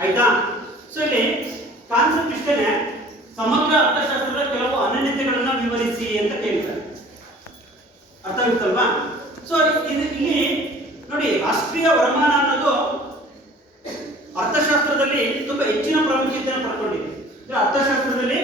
ಆಯ್ತಾ? ಸೊ ಇಲ್ಲಿ ಕಾನ್ಸೆಪ್ಟ್ ಇಷ್ಟೇನೆ, ಸಮಗ್ರ ಅರ್ಥಶಾಸ್ತ್ರದ ಕೆಲವು ಅನನ್ಯತೆಗಳನ್ನ ವಿವರಿಸಿ ಅಂತ ಕೇಳ್ತಾರೆ. ಅರ್ಥ ಆಗುತ್ತಲ್ವಾ? ಸೊ ಇಲ್ಲಿ ನೋಡಿ, ರಾಷ್ಟ್ರೀಯ ವರಮಾನ ಅನ್ನೋದು ಅರ್ಥಶಾಸ್ತ್ರದಲ್ಲಿ ತುಂಬಾ ಹೆಚ್ಚಿನ ಪ್ರಾಮುಖ್ಯತೆಯನ್ನು ಪಡ್ಕೊಂಡಿದೆ. ಅರ್ಥಶಾಸ್ತ್ರದಲ್ಲಿ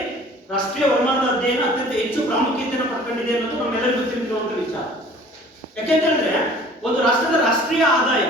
ರಾಷ್ಟ್ರೀಯ ವರಮಾನದ ಅಧ್ಯಯನ ಅತ್ಯಂತ ಹೆಚ್ಚು ಪ್ರಾಮುಖ್ಯತೆಯನ್ನು ಪಡ್ಕೊಂಡಿದೆ ಅನ್ನೋದು ನಮ್ಮೆಲ್ಲರಿಗೂ ಗೊತ್ತಿರುವಂತಹ ವಿಚಾರ. ಯಾಕೆಂತಂದ್ರೆ ಒಂದು ರಾಷ್ಟ್ರದ ರಾಷ್ಟ್ರೀಯ ಆದಾಯ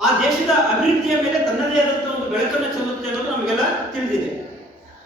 ಆ ದೇಶದ ಅಭಿವೃದ್ಧಿಯ ಮೇಲೆ ತನ್ನದೇ ಆದಂತಹ ಒಂದು ಬೆಳಕನ್ನು ಚೆಲ್ಲುತ್ತೆ ಅನ್ನೋದು ನಮಗೆಲ್ಲ ತಿಳಿದಿದೆ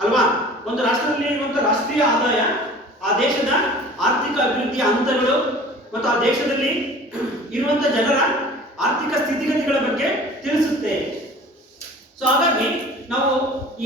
ಅಲ್ವಾ? ಒಂದು ರಾಷ್ಟ್ರದಲ್ಲಿ ಇರುವಂತಹ ರಾಷ್ಟ್ರೀಯ ಆದಾಯ ಆ ದೇಶದ ಆರ್ಥಿಕ ಅಭಿವೃದ್ಧಿಯ ಹಂತಗಳು ಮತ್ತು ಆ ದೇಶದಲ್ಲಿ ಇರುವಂತಹ ಜನರ ಆರ್ಥಿಕ ಸ್ಥಿತಿಗತಿಗಳ ಬಗ್ಗೆ ತಿಳಿಸುತ್ತೆ. ಸೊ ಹಾಗಾಗಿ ನಾವು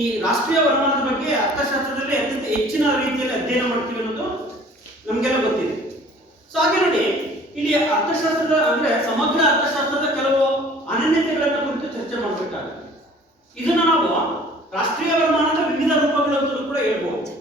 ಈ ರಾಷ್ಟ್ರೀಯ ವರಮಾನದ ಬಗ್ಗೆ ಅರ್ಥಶಾಸ್ತ್ರದಲ್ಲಿ ಅತ್ಯಂತ ಹೆಚ್ಚಿನ ರೀತಿಯಲ್ಲಿ ಅಧ್ಯಯನ ಮಾಡ್ತೀವಿ ಅನ್ನೋದು ನಮಗೆಲ್ಲ ಗೊತ್ತಿದೆ. ಸೊ ಹಾಗೆ ನೋಡಿ, ಇಲ್ಲಿ ಅರ್ಥಶಾಸ್ತ್ರದ ಅಂದ್ರೆ ಸಮಗ್ರ ಅರ್ಥಶಾಸ್ತ್ರದ ಕೆಲವು ಅನನ್ಯತೆಗಳನ್ನು ಕುರಿತು ಚರ್ಚೆ ಮಾಡಬೇಕಾಗುತ್ತೆ. ಇದನ್ನ ನಾವು ರಾಷ್ಟ್ರೀಯ ವರಮಾನದ ವಿವಿಧ ರೂಪಗಳು ಅಂತ ಕೂಡ ಹೇಳ್ಬಹುದು,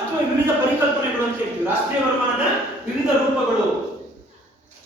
ಅಥವಾ ವಿವಿಧ ಪರಿಕಲ್ಪನೆಗಳು ಅಂತ ಹೇಳ್ತೀವಿ. ರಾಷ್ಟ್ರೀಯ ವರಮಾನದ ವಿವಿಧ ರೂಪಗಳು,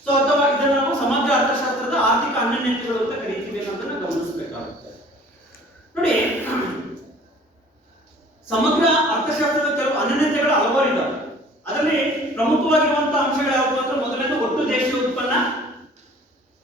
ಸೊ ಅಥವಾ ಇದನ್ನು ನಾವು ಸಮಗ್ರ ಅರ್ಥಶಾಸ್ತ್ರದ ಆರ್ಥಿಕ ಅನನ್ಯತೆಗಳು ಅಂತ ಕರೀತೀವಿ ಅನ್ನೋದನ್ನ ಗಮನಿಸಬೇಕಾಗುತ್ತೆ. ನೋಡಿ, ಸಮಗ್ರ ಅರ್ಥಶಾಸ್ತ್ರದ ಕೆಲವು ಅನನ್ಯತೆಗಳು ಹಲವಾರು ಇದ್ದಾವೆ. ಅದರಲ್ಲಿ ಪ್ರಮುಖವಾಗಿರುವಂತಹ ಅಂಶಗಳು ಯಾವುವು ಅಂದ್ರೆ, ಮೊದಲನೇದು ಒಟ್ಟು ದೇಶೀಯ ಉತ್ಪನ್ನ,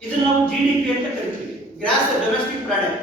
ಇದನ್ನು ನಾವು GDP ಅಂತ ಕರಿತೀವಿ, ಗ್ರಾಸ್ ಡೊಮೆಸ್ಟಿಕ್ ಪ್ರಾಡಕ್ಟ್.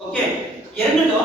ಓಕೆ. ಎರಡನೇದು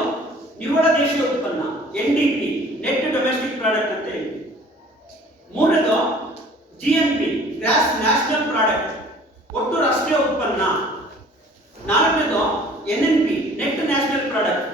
ನಿವ್ವಳ ದೇಶೀಯ ಉತ್ಪನ್ನ, NDP, ನೆಟ್ ಡೊಮೆಸ್ಟಿಕ್ ಪ್ರಾಡಕ್ಟ್ ಅಂತ ಹೇಳಿ. ಮೂರನೇದು GNP, ಗ್ರಾಸ್ ನ್ಯಾಷನಲ್ ಪ್ರಾಡಕ್ಟ್, ಒಟ್ಟು ರಾಷ್ಟ್ರೀಯ ಉತ್ಪನ್ನ. ನಾಲ್ಕನೇದು NNP, ನೆಟ್ ನ್ಯಾಷನಲ್ ಪ್ರಾಡಕ್ಟ್,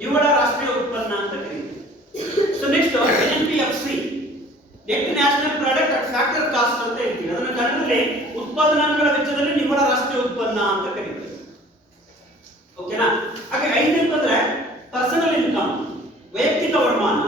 ನಿವ್ವಳ ರಾಷ್ಟ್ರೀಯ ಉತ್ಪನ್ನ ಅಂತ ಕರೀತೀವಿ. So next NNPFC, net national product at factor cost ಅಂತ ಹೇಳ್ತೀವಿ. ಅದನ್ನು ಕನ್ನಡದಲ್ಲಿ ಉತ್ಪಾದನಾಂಗಗಳ ವೆಚ್ಚದಲ್ಲಿ ನಿವ್ವಳ ರಾಷ್ಟ್ರೀಯ ಉತ್ಪನ್ನ ಅಂತ ಕರೀತೀವಿ. ಓಕೆನಾ? ಹಾಗೆ ಐದನೇದು ಅಂದ್ರೆ ಪರ್ಸನಲ್ ಇನ್ಕಮ್, ವೈಯಕ್ತಿಕ ವರಮಾನ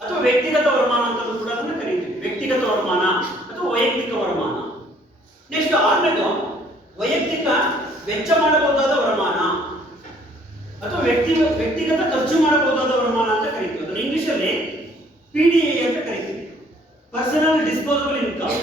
ಅಥವಾ ವ್ಯಕ್ತಿಗತ ವರಮಾನ ಅಂತ ಕೂಡ ಅದನ್ನ ಕರೀತೀವಿ. ವ್ಯಕ್ತಿಗತ ವರಮಾನ ಅಥವಾ ವೈಯಕ್ತಿಕ ವರಮಾನ. ನೆಕ್ಸ್ಟ್ ಆರನೇದು ವೈಯಕ್ತಿಕ ವೆಚ್ಚ ಮಾಡಬಹುದಾದ ವರಮಾನ ಅಥವಾ ವ್ಯಕ್ತಿಗತ ಖರ್ಚು ಮಾಡಬಹುದಾದ ವರಮಾನ ಅಂತ ಕರೀತೀವಿ. ಅದನ್ನು ಇಂಗ್ಲಿಷ್ ಅಲ್ಲಿ PDA ಅಂತ ಕರೀತೀವಿ, ಪರ್ಸನಲ್ ಡಿಸ್ಪೋಸಬಲ್ ಇನ್ಕಮ್.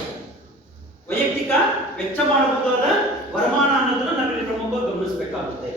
ವೈಯಕ್ತಿಕ ವೆಚ್ಚ ಮಾಡಬಹುದಾದ ವರಮಾನ ಅನ್ನೋದನ್ನ ನಾವಿಲ್ಲಿ ಪ್ರಮುಖವಾಗಿ ಗಮನಿಸಬೇಕಾಗುತ್ತೆ.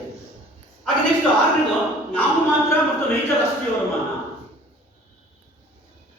ಹಾಗೆ ನೆಕ್ಸ್ಟ್ ಆರನೇದು ನಾಮಮಾತ್ರ ಮತ್ತು ನೈಜ ರಾಷ್ಟ್ರೀಯ ವರಮಾನ,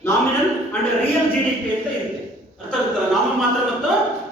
ನಾಮಿನಲ್ ಅಂಡ್ ರಿಯಲ್ GDP ಅಂತ ಇರುತ್ತೆ. ಅರ್ಥ ಆಗುತ್ತಲ್ಲ? ನಾಮಮಾತ್ರ ಮತ್ತು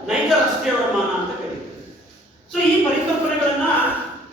ನೈಜ ರಾಷ್ಟ್ರೀಯ ವರಮಾನ ಅಂತ ಕರೀತೀವಿ. ಸೊ ಈ ಪರಿಕಲ್ಪನೆಗಳನ್ನ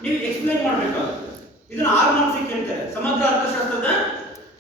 ನೀವು ಎಕ್ಸ್ಪ್ಲೇನ್ ಮಾಡಬೇಕಾಗುತ್ತೆ. ಇದನ್ನ 6 ಮಾರ್ಕ್ಸ್ ಕೇಳ್ತಾರೆ. ಸಮಗ್ರ ಅರ್ಥಶಾಸ್ತ್ರದ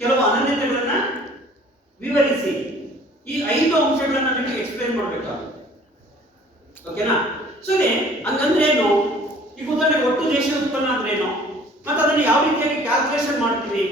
ಕೆಲವು ಅನನ್ಯತೆಗಳನ್ನ ವಿವರಿಸಿ, ಈ 5 ಅಂಶಗಳನ್ನ ನಿಮಗೆ ಎಕ್ಸ್ಪ್ಲೇನ್ ಮಾಡಬೇಕಾಗುತ್ತೆ. ಓಕೆನಾ? ಸೊ ಹಂಗಂದ್ರೆ ಏನು? ಈಗ ಉದಾಹರಣೆಗೆ ಒಟ್ಟು ದೇಶೀಯ ಉತ್ಪನ್ನ ಅಂದ್ರೆ ಏನು, ಮತ್ತೆ ಅದನ್ನು ಯಾವ ರೀತಿಯಾಗಿ ಕ್ಯಾಲ್ಕುಲೇಷನ್ ಮಾಡ್ತೀವಿ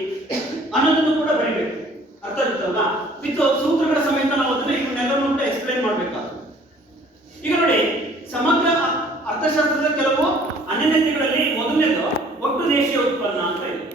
ಅನ್ನೋದನ್ನು ಕೂಡ ಬರೀಬೇಕು. ಅರ್ಥ ಆಗುತ್ತಲ್ವಾ? ವಿತ್ ಸೂತ್ರಗಳ ಸಮೇತ ನಾವು ಅದನ್ನ ಇವನ್ನೆಲ್ಲವನ್ನೂ ಕೂಡ ಎಕ್ಸ್ಪ್ಲೇನ್ ಮಾಡಬೇಕಾಗುತ್ತೆ. ಈಗ ನೋಡಿ, ಸಮಗ್ರ ಅರ್ಥಶಾಸ್ತ್ರದ ಕೆಲವು ಅನನ್ಯತೆಗಳಲ್ಲಿ ಮೊದಲನೇದು ಒಟ್ಟು ದೇಶೀಯ ಉತ್ಪನ್ನ ಅಂತ ಇದೆ.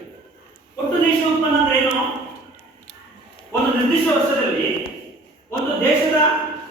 ಒಟ್ಟು ದೇಶೀಯ ಉತ್ಪನ್ನ ಅಂದ್ರೆ ಏನು? ಒಂದು ನಿರ್ದಿಷ್ಟ ವರ್ಷದಲ್ಲಿ ಒಂದು ದೇಶದ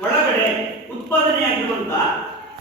ಒಳಗಡೆ ಉತ್ಪಾದನೆಯಾಗಿರುವಂತಹ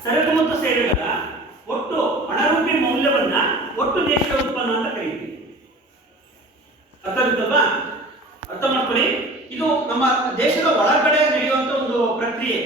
ಸರಕು ಮತ್ತು ಸೇವೆಗಳ ಒಟ್ಟು ಹಣರೂಪಿ ಮೌಲ್ಯವನ್ನ ಒಟ್ಟು ದೇಶೀಯ ಉತ್ಪನ್ನ ಅಂತ ಕರೀತೀವಿ. ಅರ್ಥ ಆಗುತ್ತಲ್ವಾ? ಅರ್ಥ ಮಾಡ್ಕೊಳ್ಳಿ. ಇದು ನಮ್ಮ ದೇಶದ ಒಳಗಡೆ ನಡೆಯುವಂತ ಒಂದು ಪ್ರಕ್ರಿಯೆ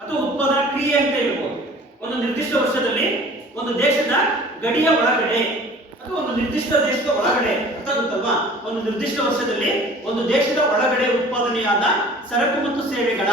ಅಥವಾ ಉತ್ಪಾದನಾ ಕ್ರಿಯೆ ಅಂತ ಹೇಳ್ಬೋದು. ಒಂದು ನಿರ್ದಿಷ್ಟ ವರ್ಷದಲ್ಲಿ ಒಂದು ದೇಶದ ಗಡಿಯ ಒಳಗಡೆ ಅಥವಾ ಒಂದು ನಿರ್ದಿಷ್ಟ ದೇಶದ ಒಳಗಡೆ, ಅರ್ಥ ಆಗುತ್ತಲ್ವಾ? ಒಂದು ನಿರ್ದಿಷ್ಟ ವರ್ಷದಲ್ಲಿ ಒಂದು ದೇಶದ ಒಳಗಡೆ ಉತ್ಪಾದನೆಯಾದ ಸರಕು ಮತ್ತು ಸೇವೆಗಳ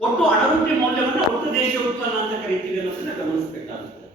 ಒಟ್ಟು ಹಣರೂಪಿ ಮೌಲ್ಯವನ್ನು ಒಟ್ಟು ದೇಶೀಯ ಉತ್ಪನ್ನ ಅಂತ ಕರೀತೀವಿ ಅನ್ನೋದನ್ನ ಗಮನಿಸಬೇಕಾಗುತ್ತೆ.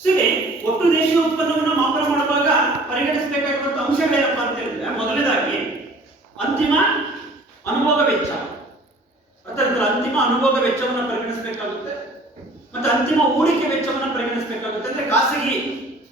ಸರಿ, ಒಟ್ಟು ದೇಶೀಯ ಉತ್ಪನ್ನವನ್ನು ಮಾಪನ ಮಾಡುವಾಗ ಪರಿಗಣಿಸಬೇಕಾಗಿರುವಂತಹ ಅಂಶಗಳೇನಪ್ಪ ಅಂತ ಹೇಳಿದ್ರೆ, ಮೊದಲನೇದಾಗಿ ಅಂತಿಮ ಅನುಭೋಗ ವೆಚ್ಚ. ಅರ್ಥ ಆಗುತ್ತಲ್ಲ? ಅಂತಿಮ ಅನುಭೋಗ ವೆಚ್ಚವನ್ನು ಪರಿಗಣಿಸಬೇಕಾಗುತ್ತೆ. ಮತ್ತೆ ಅಂತಿಮ ಹೂಡಿಕೆ ವೆಚ್ಚವನ್ನು ಪರಿಗಣಿಸಬೇಕಾಗುತ್ತೆ. ಅಂದ್ರೆ ಖಾಸಗಿ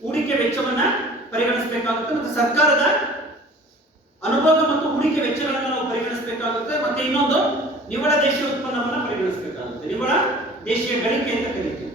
ಹೂಡಿಕೆ ವೆಚ್ಚವನ್ನ ಪರಿಗಣಿಸಬೇಕಾಗುತ್ತೆ. ಮತ್ತೆ ಸರ್ಕಾರದ ಅನುಭೋಗ ಮತ್ತು ಹೂಡಿಕೆ ವೆಚ್ಚಗಳನ್ನು ನಾವು ಪರಿಗಣಿಸಬೇಕಾಗುತ್ತೆ. ಮತ್ತೆ ಇನ್ನೊಂದು ನಿವ್ವಳ ದೇಶೀಯ ಉತ್ಪನ್ನವನ್ನು ಪರಿಗಣಿಸಬೇಕಾಗುತ್ತೆ. ನಿವ್ವಳ ದೇಶೀಯ ಗಳಿಕೆ ಅಂತ ಕರೀತೀವಿ,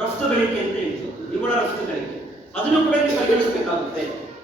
ರಫ್ತು ಗಳಿಕೆ ಅಂತ ಹೇಳ್ತೀವಿ. ನಿವ್ವಳ ರಫ್ತು ಗಳಿಕೆ ಅದನ್ನು ಕೂಡ ಪರಿಗಣಿಸಬೇಕಾಗುತ್ತೆ.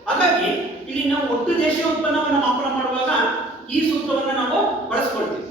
ಹಾಗಾಗಿ ಇಲ್ಲಿ ನಾವು ಒಟ್ಟು ದೇಶೀಯ ಉತ್ಪನ್ನವನ್ನು ಮಾಪನ ಮಾಡುವಾಗ ಈ ಸೂತ್ರವನ್ನು ನಾವು ಬಳಸ್ಕೊಳ್ತೀವಿ.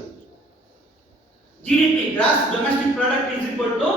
GDP, gross domestic product, is equal to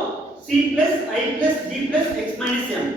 C plus I plus D plus X minus M.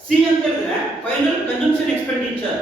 C ಅಂತ ಹೇಳಿದ್ರೆ ಫೈನಲ್ ಕನ್ಸಂಪ್ಷನ್ ಎಕ್ಸ್ಪೆಂಡಿಚರ್.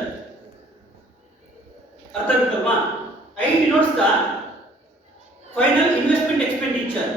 ಅರ್ಥ ಆಗುತ್ತಲ್ವಾ? I denotes the final investment expenditure.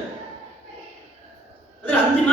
ಅಂದ್ರೆ ಅಂತಿಮ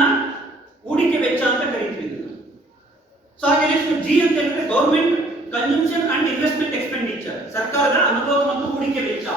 government consumption and investment expenditure, ಸರ್ಕಾರದ ಅನುಭವ ಮತ್ತು ಹೂಡಿಕೆ ವೆಚ್ಚ.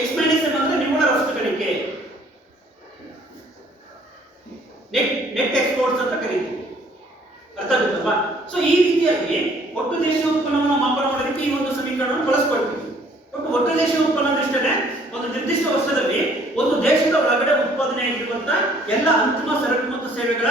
ಎಕ್ಸ್ಪೆಂಡಿಚರ್ ಅಂದ್ರೆ ನಿವ್ವಳ ರಫ್ತು ಗಳಿಕೆ, ನೆಟ್ ಎಕ್ಸ್ಪೋರ್ಟ್ಸ್ ಅಂತ ಕರೀತೀವಿ. ಅರ್ಥ ಆಗುತ್ತಲ್ವಾ? ಸೊ ಈ ರೀತಿಯಾಗಿ ಒಟ್ಟು ದೇಶೀಯ ಉತ್ಪನ್ನವನ್ನು ಮಾಪನ ಮಾಡೋದಕ್ಕೆ ಈ ಒಂದು ಸಮೀಕರಣವನ್ನು ಬಳಸ್ಕೊಳ್ತೀವಿ. ಒಟ್ಟು ದೇಶೀಯ ಉತ್ಪನ್ನ ಅಂದ್ರೆ ಒಂದು ನಿರ್ದಿಷ್ಟ ವರ್ಷದಲ್ಲಿ ಒಂದು ದೇಶದ ಒಳಗಡೆ ಉತ್ಪಾದನೆಯಾಗಿರುವಂತಹ ಎಲ್ಲ ಅಂತಿಮ ಸರಕು ಮತ್ತು ಸೇವೆಗಳ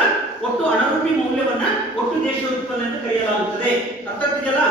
ಒಟ್ಟು ಅಣುರೂಪಿ ಮೌಲ್ಯವನ್ನ ಒಟ್ಟು ದೇಶೀಯ ಉತ್ಪನ್ನ ಎಂದು ಕರೆಯಲಾಗುತ್ತದೆ. ಅರ್ಥ ಆಗ್ತಿದೆಯಲ್ಲ?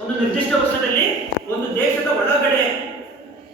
ಒಂದು ನಿರ್ದಿಷ್ಟ ವರ್ಷದಲ್ಲಿ ಒಂದು ದೇಶದ ಒಳಗಡೆ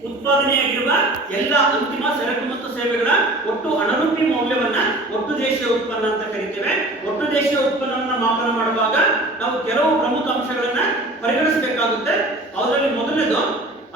ಉತ್ಪಾದನೆಯಾಗಿರುವ ಎಲ್ಲ ಅಂತಿಮ ಸರಕು ಮತ್ತು ಸೇವೆಗಳ ಒಟ್ಟು ಅಣುರೂಪಿ ಮೌಲ್ಯವನ್ನ ಒಟ್ಟು ದೇಶೀಯ ಉತ್ಪನ್ನ ಅಂತ ಕರಿತೇವೆ. ಒಟ್ಟು ದೇಶೀಯ ಉತ್ಪನ್ನವನ್ನ ಮಾಪನ ಮಾಡುವಾಗ ನಾವು ಕೆಲವು ಪ್ರಮುಖ ಅಂಶಗಳನ್ನ ಪರಿಗಣಿಸಬೇಕಾಗುತ್ತೆ. ಅದರಲ್ಲಿ ಮೊದಲನೇದು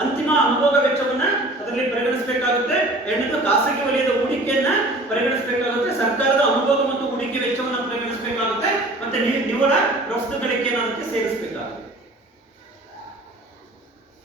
ಅಂತಿಮ ಅನುಭೋಗ ವೆಚ್ಚವನ್ನ ಅದರಲ್ಲಿ ಪರಿಗಣಿಸಬೇಕಾಗುತ್ತೆ. ಎರಡನೇದು ಖಾಸಗಿ ವಲಯದ ಹೂಡಿಕೆಯನ್ನ ಪರಿಗಣಿಸಬೇಕಾಗುತ್ತೆ. ಸರ್ಕಾರದ ಅನುಭೋಗ ಮತ್ತು ಹೂಡಿಕೆ ವೆಚ್ಚವನ್ನ ಪರಿಗಣಿಸಬೇಕಾಗುತ್ತೆ. ಮತ್ತೆ ನಿವ್ವಳ ರಫ್ತು ಗಳಿಕೆಯನ್ನು ಅದಕ್ಕೆ ಸೇರಿಸಬೇಕಾಗುತ್ತೆ.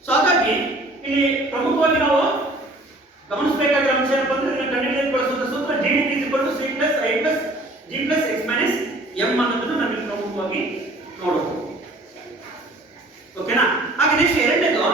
ಸೊ ಹಾಗಾಗಿ ಇಲ್ಲಿ ಪ್ರಮುಖವಾಗಿ ನಾವು ಗಮನಿಸಬೇಕಾದ ಅಂಶ ಏನಪ್ಪ ಅಂದ್ರೆ ಇದನ್ನು ಕಂಡುಹಿಡಿಯಲು ಬಳಸುವಂತ ಸೂತ್ರ GDP C plus I plus G plus X minus M ಅನ್ನೋದನ್ನು ನಾವು ಇಲ್ಲಿ ಪ್ರಮುಖವಾಗಿ ನೋಡಬಹುದು. ಓಕೆನಾ? ಹಾಗೆ ನೆಕ್ಸ್ಟ್ ಎರಡನೇದು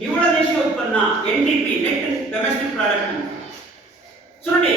ನಿವ್ವಳ ದೇಶೀಯ ಉತ್ಪನ್ನ NDP, net domestic product. So ನೋಡಿ,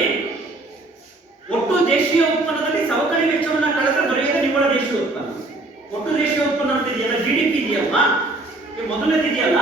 ಒಟ್ಟು ದೇಶೀಯ ಉತ್ಪನ್ನದಲ್ಲಿ ಸವಕಳಿ ವೆಚ್ಚವನ್ನು ಕಳೆದ್ರೆ ದೊರೆಯುವ ನಿವ್ವಳ ದೇಶೀಯ ಉತ್ಪನ್ನ. ಒಟ್ಟು ದೇಶೀಯ ಉತ್ಪನ್ನ ಅಂತ ಇದೆಯಲ್ಲ, GDP ಇದೆಯಲ್ಲ, ಮೊದಲನೇದು ಇದೆಯಲ್ಲ,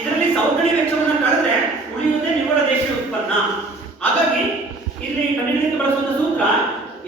ಇದರಲ್ಲಿ ಸವಕಳಿ ವೆಚ್ಚವನ್ನು ಕಳೆದ್ರೆ ಉಳಿಯುವುದೇ ನಿವ್ವಳ ದೇಶೀಯ ಉತ್ಪನ್ನ. ಹಾಗಾಗಿ ಇಲ್ಲಿ ಕಂಡುಹಿಡಿಯಲು ಬಳಸುವಂತ ಸೂತ್ರ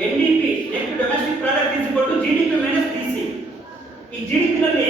NDP, net domestic product is equal to GDP minus DC. ಈ GDP ನಲ್ಲಿ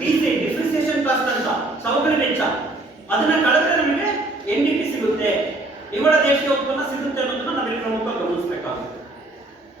DC ಡಿಪ್ರಿಸಿಯೇಷನ್ ಕಾಸ್ಟ್ ಅಂತ ಸವಕಳಿ ವೆಚ್ಚ ಅದನ್ನ ಕಳೆದ್ರೆ ನಮಗೆ NDP ಸಿಗುತ್ತೆ, ನಿವ್ವಳ ದೇಶೀಯ ಉತ್ಪನ್ನ ಸಿಗುತ್ತೆ ಅನ್ನೋದನ್ನ ನಾವಿಲ್ಲಿ ಪ್ರಮುಖವಾಗಿ ಗಮನಿಸಬೇಕಾಗುತ್ತೆ.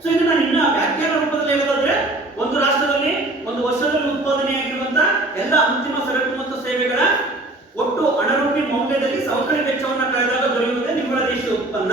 ಸೊ ಇದನ್ನ ಇನ್ನ ವ್ಯಾಖ್ಯಾನ ರೂಪದಲ್ಲಿ ಹೇಳೋದಾದ್ರೆ ಒಂದು ರಾಷ್ಟ್ರದಲ್ಲಿ ಒಂದು ವರ್ಷದಲ್ಲಿ ಉತ್ಪಾದನೆಯಾಗಿರುವಂತಹ ಎಲ್ಲ ಅಂತಿಮ ಸರಕು ಮತ್ತು ಸೇವೆಗಳ ಒಟ್ಟು ಅಣುರೂಪಿ ಮೌಲ್ಯದಲ್ಲಿ ಸವಕಳಿ ವೆಚ್ಚವನ್ನು ಕಳೆದಾಗ ದೊರೆಯುವುದೇ ನಿವ್ವಳ ದೇಶೀಯ ಉತ್ಪನ್ನ.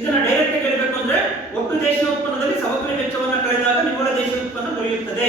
ಇದನ್ನ ಡೈರೆಕ್ಟ್ ಆಗಿ ಹೇಳಬೇಕು ಅಂದ್ರೆ ಒಟ್ಟು ದೇಶೀಯ ಉತ್ಪನ್ನದಲ್ಲಿ ಸವಕಳಿ ವೆಚ್ಚವನ್ನು ಕಳೆದಾಗ ನಿವ್ವಳ ದೇಶೀಯ ಉತ್ಪನ್ನ ದೊರೆಯುತ್ತದೆ.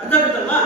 ಅರ್ಥ ಆಗುತ್ತಲ್ವಾ?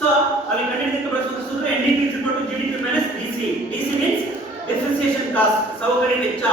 ಸೊ ಅಲ್ಲಿ ಕಂಡುಹಿಡಿಯಲು ಬಳಸುವಂತ ಸೂತ್ರ NDP is equal to GDP minus DC. DC means depreciation cost, ಸವಕಳಿ ವೆಚ್ಚ.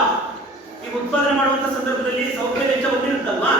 ಈ ಉತ್ಪಾದನೆ ಮಾಡುವಂತ ಸಂದರ್ಭದಲ್ಲಿ ಸವಕಳಿ ವೆಚ್ಚ ಬಂದಿರುತ್ತಲ್ವಾ,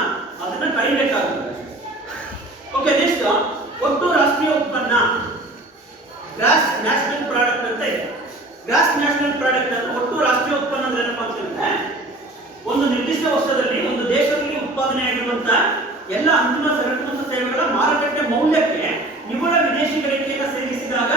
ಅದನ್ನ ಕಳಿಬೇಕಾಗುತ್ತದೆ. ಓಕೆ, ನೆಕ್ಸ್ಟ್ ಒಟ್ಟು ರಾಷ್ಟ್ರೀಯ ಉತ್ಪನ್ನ ಗ್ರಾಸ್ ನ್ಯಾಷನಲ್ ಪ್ರಾಡಕ್ಟ್ ಅಂತ ಇದೆ. ಗ್ರಾಸ್ ನ್ಯಾಷನಲ್ ಪ್ರಾಡಕ್ಟ್ ಅಂದ್ರೆ ಒಟ್ಟು ರಾಷ್ಟ್ರೀಯ ಉತ್ಪನ್ನ ಅಂದ್ರೆ ಏನಪ್ಪಾ ಅಂತಂದ್ರೆ ಒಂದು ನಿರ್ದಿಷ್ಟ ವರ್ಷದಲ್ಲಿ ಒಂದು ದೇಶದಲ್ಲಿ ಉತ್ಪಾದನೆಯಾಗಿರುವಂತಹ ಎಲ್ಲ ಅಂತಿಮ ಸರಕು ಮತ್ತು ಸೇವೆಗಳ ಮಾರುಕಟ್ಟೆ ಮೌಲ್ಯಕ್ಕೆ ನಿವ್ವಳ ವಿದೇಶಿ ಗಳಿಕೆಯನ್ನು ಸೇರಿಸಿದಾಗ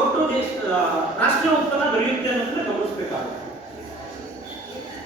ಒಟ್ಟು ರಾಷ್ಟ್ರೀಯ ಉತ್ಪನ್ನ ದೊರೆಯುತ್ತೆ ಅನ್ನೋದನ್ನ ಗಮನಿಸಬೇಕಾಗುತ್ತೆ.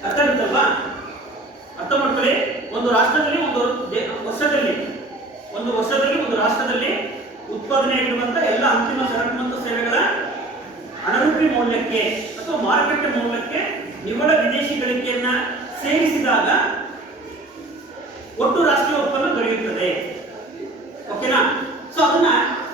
ಅರ್ಥ ಆಗುತ್ತಲ್ವಾ? ಅರ್ಥ ಮಾಡ್ಕೊಳ್ಳಿ. ಒಂದು ರಾಷ್ಟ್ರದಲ್ಲಿ ಒಂದು ವರ್ಷದಲ್ಲಿ ಒಂದು ರಾಷ್ಟ್ರದಲ್ಲಿ ಉತ್ಪಾದನೆಯಾಗಿರುವಂತಹ ಎಲ್ಲ ಅಂತಿಮ ಸರಕು ಮತ್ತು ಸೇವೆಗಳ ಅಣುರೂಪಿ ಮೌಲ್ಯಕ್ಕೆ ಅಥವಾ ಮಾರುಕಟ್ಟೆ ಮೌಲ್ಯಕ್ಕೆ ನಿವ್ವಳ ವಿದೇಶಿ ಗಳಿಕೆಯನ್ನ ಸೇರಿಸಿದಾಗ ಒಟ್ಟು ರಾಷ್ಟ್ರೀಯ ಉತ್ಪನ್ನ ದೊರೆಯುತ್ತದೆ. ಓಕೆನಾ? ಸೊ ಅದನ್ನ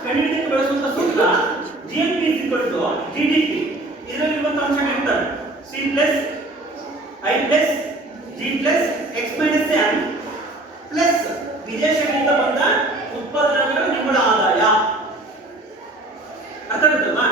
ಕಂಡುಹಿಡಿಯಲು ಬಳಸುವಂತ ಸೂತ್ರ GNP is equal to GDP. ಇದರಲ್ಲಿರುವಂತಹ ಅಂಶಗಳಿರ್ತವೆ C plus I plus G plus X minus M plus ವಿದೇಶಗಳಿಂದ ಬಂದ ಉತ್ಪಾದನೆಗಳ ನಿವ್ವಳ ಆದಾಯ. ಅರ್ಥ ಆಗುತ್ತಲ್ವಾ?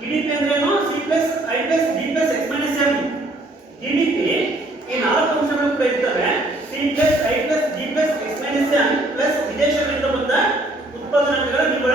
GDP ಅಂದ್ರೇನು? C plus I plus G plus X minus M. GDP ಈ ನಾಲ್ಕು ಅಂಶಗಳು ಕೂಡ ಇರ್ತವೆ. C plus I plus G plus X minus M plus ವಿದೇಶಗಳಿಂದ ಬಂದ ಉತ್ಪಾದನೆಗಳ ನಿವ್ವಳ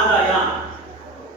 ಆದಾಯ.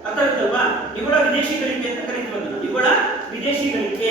ಅರ್ಥ ಆಗುತ್ತಲ್ವಾ? ನಿವ್ವಳ ವಿದೇಶಿ ಗಳಿಕೆ ಅಂತ ಕರೀತೀವಿ. ನಿವ್ವಳ ವಿದೇಶಿ ಗಳಿಕೆ.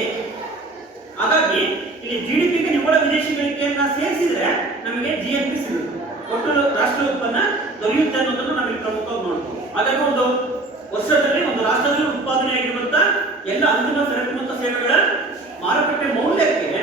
ಹಾಗಾಗಿ ಇಲ್ಲಿ GDP ಗೆ ನಿವ್ವಳ ವಿದೇಶಿ ಗಳಿಕೆಯನ್ನ ಸೇರಿಸಿದ್ರೆ ನಮಗೆ GNP ಸಿಗುತ್ತೆ, ಒಟ್ಟು ರಾಷ್ಟ್ರೀಯ ಉತ್ಪನ್ನ ದೊರೆಯುತ್ತೆ ಅನ್ನೋದನ್ನು ನಾವು ಪ್ರಮುಖವಾಗಿ ನೋಡ್ತೀವಿ. ಹಾಗಾಗಿ ಒಂದು ವರ್ಷದಲ್ಲಿ ಒಂದು ರಾಷ್ಟ್ರದಲ್ಲಿ ಉತ್ಪಾದನೆಯಾಗಿರುವಂತಹ ಎಲ್ಲ ಅಂತಿಮ ಸರಕು ಮತ್ತು ಸೇವೆಗಳ ಮಾರುಕಟ್ಟೆ ಮೌಲ್ಯಕ್ಕೆ,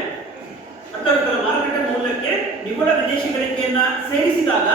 ಅರ್ಥ ಆಗುತ್ತಲ್ಲ, ಮಾರುಕಟ್ಟೆ ಮೌಲ್ಯಕ್ಕೆ ನಿವ್ವಳ ವಿದೇಶಿ ಗಳಿಕೆಯನ್ನ ಸೇರಿಸಿದಾಗ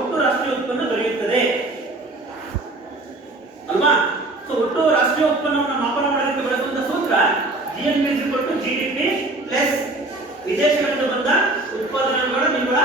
ಒಟ್ಟು ರಾಷ್ಟ್ರೀಯ ಉತ್ಪನ್ನ ದೊರೆಯುತ್ತದೆ ಅಲ್ವಾ? ಸೊ ಒಟ್ಟು ರಾಷ್ಟ್ರೀಯ ಉತ್ಪನ್ನವನ್ನು ಮಾಪನ ಮಾಡೋದಕ್ಕೆ ಬಳಸುವಂತ ಸೂತ್ರ GNP is equal to GDP plus ವಿದೇಶಗಳಿಂದ ಬಂದ ಉತ್ಪಾದನೆಗಳ ನಿವ್ವಳ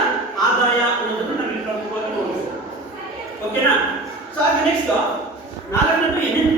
ಆದಾಯ ಅನ್ನೋದನ್ನು ನಾವು ಇಲ್ಲಿ ಪ್ರಮುಖವಾಗಿ ನೋಡಬಹುದು. ಓಕೆನಾ? ಸೊ ಹಾಗೆ ನೆಕ್ಸ್ಟ್ ನಾಲ್ಕನೇದು NNP,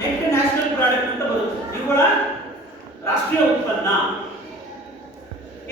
ನೆಟ್ ನ್ಯಾಷನಲ್ ಪ್ರಾಡಕ್ಟ್ ಅಂತ ಬರುತ್ತೆ, ನಿವ್ವಳ ರಾಷ್ಟ್ರೀಯ ಉತ್ಪನ್ನ.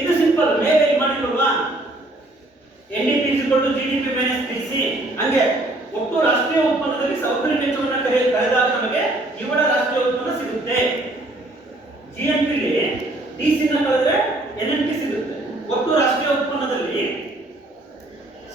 ಇದು ಸಿಂಪಲ್, ಮೇಲೆ ಮಾಡಿಲ್ವಾ? NDP is equal to GDP minus DC. ಹಂಗೆ ಒಟ್ಟು ರಾಷ್ಟ್ರೀಯ ಉತ್ಪನ್ನದಲ್ಲಿ ಸವಕಳಿ ವೆಚ್ಚವನ್ನು ಕಳೆದಾಗ ನಮಗೆ ನಿವ್ವಳ ರಾಷ್ಟ್ರೀಯ ಉತ್ಪನ್ನ ಸಿಗುತ್ತೆ. GNP ಲಿ DC ನ ಕಳೆದ್ರೆ NNP ಸಿಗುತ್ತೆ. ಒಟ್ಟು ರಾಷ್ಟ್ರೀಯ ಉತ್ಪನ್ನದಲ್ಲಿ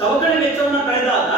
ಸವಕಳಿ ವೆಚ್ಚವನ್ನು ಕಳೆದಾಗ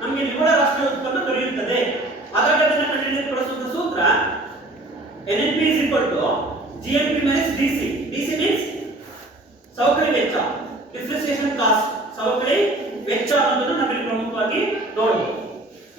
ನಮಗೆ ನಿವ್ವಳ ರಾಷ್ಟ್ರೀಯ ಉತ್ಪನ್ನ ದೊರೆಯುತ್ತದೆ. ಹಾಗಾಗಿ ಅದನ್ನು ಕಂಡುಹಿಡಿಯಲು ಬಳಸುವಂತ ಸೂತ್ರ NNP is equal to GNP minus DC. DC means ಸವಕಳಿ ವೆಚ್ಚ, ಡಿಪ್ರಿಸಿಯೇಷನ್ ಕಾಸ್ಟ್, ಸವಕಳಿ ವೆಚ್ಚ ಅನ್ನೋದನ್ನು ನಾವಿಲ್ಲಿ ಪ್ರಮುಖವಾಗಿ ನೋಡಬಹುದು.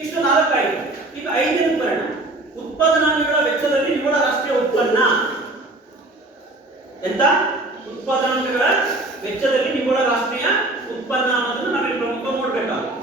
ಇಷ್ಟು 4 ಆಯಿತು. ಈಗ 5ನೇ ಪರಿಣಾಮ ಉತ್ಪಾದನಾಂಗಗಳ ವೆಚ್ಚದಲ್ಲಿ ನಿವ್ವಳ ರಾಷ್ಟ್ರೀಯ ಉತ್ಪನ್ನ. ಎಂತ ಉತ್ಪಾದನಾಂಗಗಳ ವೆಚ್ಚದಲ್ಲಿ ನಿವ್ವಳ ರಾಷ್ಟ್ರೀಯ ಉತ್ಪನ್ನ ಅನ್ನೋದನ್ನು ನಾವಿಲ್ಲಿ ಪ್ರಮುಖ ನೋಡಬೇಕಾಗುತ್ತೆ.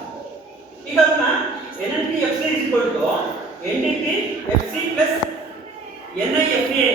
ಈಗ ಅದನ್ನ NNP-FC is equal to NDP-FC plus NIFA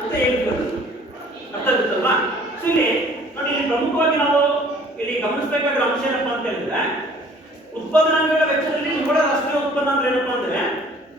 ಅಂತ ಹೇಳ್ಬೋದು. ಅರ್ಥ ಆಗುತ್ತಲ್ವಾ? ಸೊ ಇಲ್ಲಿ ನೋಡಿ, ಇಲ್ಲಿ ಪ್ರಮುಖವಾಗಿ ನಾವು ಇಲ್ಲಿ ಗಮನಿಸಬೇಕಾಗಿರೋ ಅಂಶ ಏನಪ್ಪಾ ಅಂತ ಹೇಳಿದ್ರೆ, ಉತ್ಪಾದನಾಂಗಗಳ ವೆಚ್ಚದಲ್ಲಿ ನಿವ್ವಳ ರಾಷ್ಟ್ರೀಯ ಉತ್ಪನ್ನ ಅಂದ್ರೆ ಏನಪ್ಪಾ ಅಂದ್ರೆ,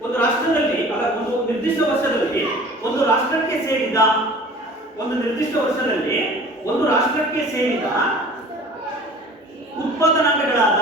ಒಂದು ರಾಷ್ಟ್ರದಲ್ಲಿ ಒಂದು ನಿರ್ದಿಷ್ಟ ವರ್ಷದಲ್ಲಿ ಒಂದು ರಾಷ್ಟ್ರಕ್ಕೆ ಸೇರಿದ ಉತ್ಪಾದನಾಂಗಗಳಾದ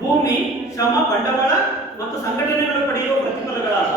ಭೂಮಿ, ಶ್ರಮ, ಬಂಡವಾಳ ಮತ್ತು ಸಂಘಟನೆಗಳು ಪಡೆಯುವ ಪ್ರತಿಫಲಗಳಾದ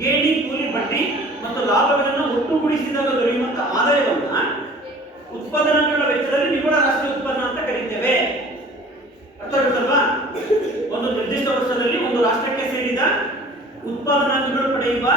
ಗೇಣಿ, ಕೂಲಿ, ಬಡ್ಡಿ ಮತ್ತು ಲಾಭಗಳನ್ನು ಒಟ್ಟುಗೂಡಿಸಿದಾಗ ದೊರೆಯುವಂತಹ ಆದಾಯವನ್ನ ಉತ್ಪಾದನಾಂಗಗಳ ವೆಚ್ಚದಲ್ಲಿ ನಿವ್ವಳ ರಾಷ್ಟ್ರೀಯ ಉತ್ಪನ್ನ ಅಂತ ಕರೀತೇವೆ. ಅರ್ಥ ಆಗುತ್ತಲ್ವಾ? ಒಂದು ನಿರ್ದಿಷ್ಟ ವರ್ಷದಲ್ಲಿ ಒಂದು ರಾಷ್ಟ್ರಕ್ಕೆ ಸೇರಿದ ಉತ್ಪಾದನಾಂಗಗಳು ಪಡೆಯುವ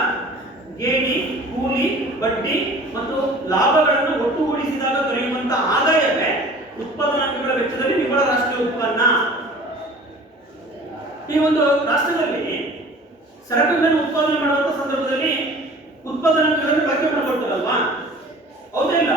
ಗೇಣಿ, ಕೂಲಿ, ಬಡ್ಡಿ ಮತ್ತು ಲಾಭಗಳನ್ನು ಒಟ್ಟುಗೂಡಿಸಿದಾಗ ದೊರೆಯುವಂತಹ ಆದಾಯವೇ ಉತ್ಪಾದನಾಂಗಗಳ ವೆಚ್ಚದಲ್ಲಿ ನಿವ್ವಳ ರಾಷ್ಟ್ರೀಯ ಉತ್ಪನ್ನ. ಈ ಒಂದು ರಾಷ್ಟ್ರದಲ್ಲಿ ಸರಕುಗಳನ್ನು ಉತ್ಪಾದನೆ ಮಾಡುವಂತ ಸಂದರ್ಭದಲ್ಲಿ ಉತ್ಪಾದನಾಂಗಗಳನ್ನು ಬಳಕೆ ಮಾಡಿಕೊಳ್ತಾರಲ್ವಾ? ಹೌದಾ ಇಲ್ಲ?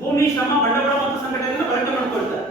ಭೂಮಿ, ಶ್ರಮ, ಬಂಡವಾಳ ಮತ್ತು ಸಂಘಟನೆಯನ್ನು ಬಳಕೆ ಮಾಡಿಕೊಳ್ತಾರೆ.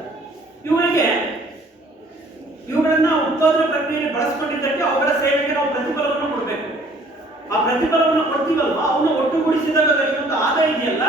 ಇವುಗಳನ್ನ ಉತ್ಪಾದನಾ ಪ್ರಕ್ರಿಯೆಯಲ್ಲಿ ಬಳಸಿಕೊಂಡಿದ್ದಕ್ಕೆ ಅವುಗಳ ಸೇವೆಗೆ ನಾವು ಪ್ರತಿಫಲವನ್ನು ಕೊಡಬೇಕು. ಆ ಪ್ರತಿಫಲವನ್ನು ಕೊಡ್ತೀವಲ್ವಾ, ಅವನ್ನ ಒಟ್ಟುಗೂಡಿಸಿದಾಗ ದೊರೆಯುವಂತ ಆದಾಯ ಇದೆಯಲ್ಲ,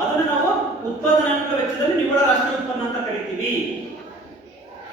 ಅದನ್ನು ನಾವು ಉತ್ಪಾದನಾಂಗಗಳ ವೆಚ್ಚದಲ್ಲಿ ನಿವ್ವಳ ರಾಷ್ಟ್ರೀಯ ಉತ್ಪನ್ನ ಅಂತ ಕರಿತೀವಿ.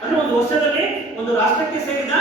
ಅಂದ್ರೆ ಒಂದು ವರ್ಷದಲ್ಲಿ ಒಂದು ರಾಷ್ಟ್ರಕ್ಕೆ ಸೇರಿದ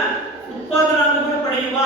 ಉತ್ಪಾದನಾಂಗಗಳು ಪಡೆಯುವ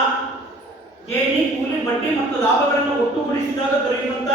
ಗೇಣಿ, ಕೂಲಿ, ಬಡ್ಡಿ ಮತ್ತು ಲಾಭಗಳನ್ನು ಒಟ್ಟುಗೂಡಿಸಿದಾಗ ದೊರೆಯುವಂತ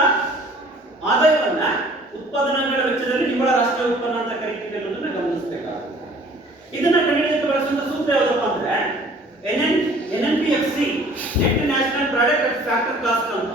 ಆದಾಯವನ್ನ ಉತ್ಪಾದನಾಂಗಗಳ ವೆಚ್ಚದಲ್ಲಿ ನಿವ್ವಳ ರಾಷ್ಟ್ರೀಯ ಉತ್ಪನ್ನ ಅಂತ ಕರಿತೀವಿ ಅನ್ನೋದನ್ನ ಗಮನಿಸಬೇಕಾಗುತ್ತೆ. ಇದನ್ನ ಕಂಡುಹಿಡಿಯಲು ಬಳಸುವಂತ ಸೂತ್ರ ಯಾವುದಪ್ಪ ಅಂದ್ರೆ NNP-FC, net national product at factor cost ಅಂತ.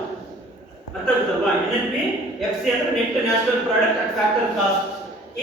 ಅರ್ಥ ಆಗುತ್ತಲ್ವಾ? NNP-FC ಅಂದ್ರೆ net national product at factor cost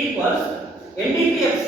equals NDP-FC,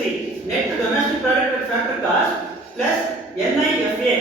net domestic product at factor cost plus NIFA,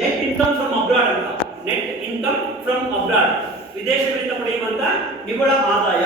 net income from abroad ಅಂತ. ನೆಟ್ ಇನ್ಕಮ್ ಫ್ರಮ್ ಅಬ್ರಾಡ್, ವಿದೇಶಗಳಿಂದ ಪಡೆಯುವಂತ ನಿವ್ವಳ ಆದಾಯ.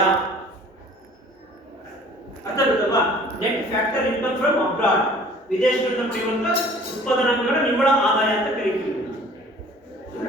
ಅರ್ಥ ಆಗುತ್ತಲ್ವಾ? Net factor income from abroad, ವಿದೇಶಗಳಿಂದ ಪಡೆಯುವಂತ ಉತ್ಪಾದನಾಂಗಗಳ ನಿವ್ವಳ ಆದಾಯ ಅಂತ ಕರೀತೀವಿ.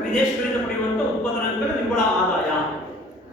ವಿದೇಶಗಳಿಂದ ಪಡೆಯುವಂತ ಉತ್ಪಾದನಾಂಗಗಳ ನಿವ್ವಳ ಆದಾಯ.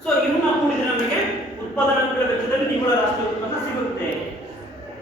ಸೊ ಇವನ್ನ ಕೂಡಿದ್ರೆ ನಮಗೆ ಉತ್ಪಾದನಾಂಗಗಳ ವೆಚ್ಚದಲ್ಲಿ ನಿವ್ವಳ ರಾಷ್ಟ್ರೀಯ ಉತ್ಪನ್ನ ಸಿಗುತ್ತೆ.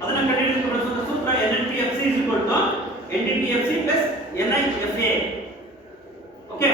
ಅದನ್ನ ಕಂಡುಹಿಡಿಯಲು ಬಳಸುವಂತ ಸೂತ್ರ NNP-FC is equal to NDP-FC plus NIFA. Okay.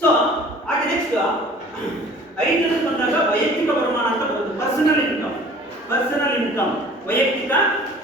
So ಹಾಗೆ ನೆಕ್ಸ್ಟ್ 5ನೇ ಬಂದಾಗ ವೈಯಕ್ತಿಕ ವರಮಾನ ಅಂತ ಬರುತ್ತೆ. ಪರ್ಸನಲ್ ಇನ್ಕಮ್, ವೈಯಕ್ತಿಕ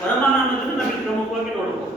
ವರಮಾನ ಅನ್ನೋದನ್ನು ನಾವು ಪ್ರಮುಖವಾಗಿ ನೋಡಬಹುದು.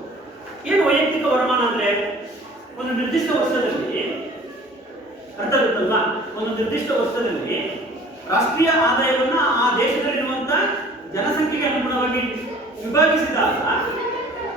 ಏನು ವೈಯಕ್ತಿಕ ವರಮಾನ ಅಂದ್ರೆ, ಒಂದು ನಿರ್ದಿಷ್ಟ ವರ್ಷದಲ್ಲಿ, ಅರ್ಥ ಆಗುತ್ತಲ್ವಾ? ಒಂದು ನಿರ್ದಿಷ್ಟ ವರ್ಷದಲ್ಲಿ ರಾಷ್ಟ್ರೀಯ ಆದಾಯವನ್ನ ಆ ದೇಶದಲ್ಲಿರುವಂತ ಜನಸಂಖ್ಯೆಗೆ ಅನುಗುಣವಾಗಿ ವಿಭಾಗಿಸಿದಾಗ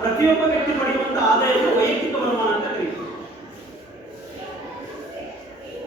ಪ್ರತಿಯೊಬ್ಬ ವ್ಯಕ್ತಿ ಪಡೆಯುವಂತ ಆದಾಯವನ್ನು ವೈಯಕ್ತಿಕ ವರಮಾನ ಅಂತ ಕರೀತೀವಿ.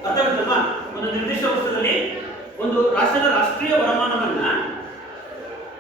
ಅರ್ಥ ಆಗುತ್ತಲ್ವಾ? ಒಂದು ನಿರ್ದಿಷ್ಟ ವರ್ಷದಲ್ಲಿ ಒಂದು ರಾಷ್ಟ್ರದ ರಾಷ್ಟ್ರೀಯ ವರಮಾನವನ್ನ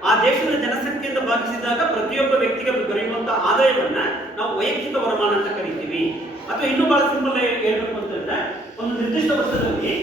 ಆ ದೇಶದ ಜನಸಂಖ್ಯೆಯಿಂದ ಭಾಗಿಸಿದಾಗ ಪ್ರತಿಯೊಬ್ಬ ವ್ಯಕ್ತಿಗೆ ದೊರೆಯುವಂತಹ ಆದಾಯವನ್ನ ನಾವು ವೈಯಕ್ತಿಕ ವರಮಾನ ಅಂತ ಕರಿತೀವಿ. ಅಥವಾ ಇನ್ನೂ ಬಹಳ ಸಿಂಪಲ್ ಹೇಳ್ಬೇಕು ಅಂತಂದ್ರೆ, ಒಂದು ನಿರ್ದಿಷ್ಟ ವರ್ಷದಲ್ಲಿ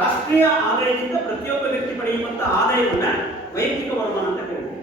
ರಾಷ್ಟ್ರೀಯ ಆದಾಯದಿಂದ ಪ್ರತಿಯೊಬ್ಬ ವ್ಯಕ್ತಿ ಪಡೆಯುವಂತಹ ಆದಾಯವನ್ನ ವೈಯಕ್ತಿಕ ವರಮಾನ ಅಂತ ಕರಿತೀವಿ.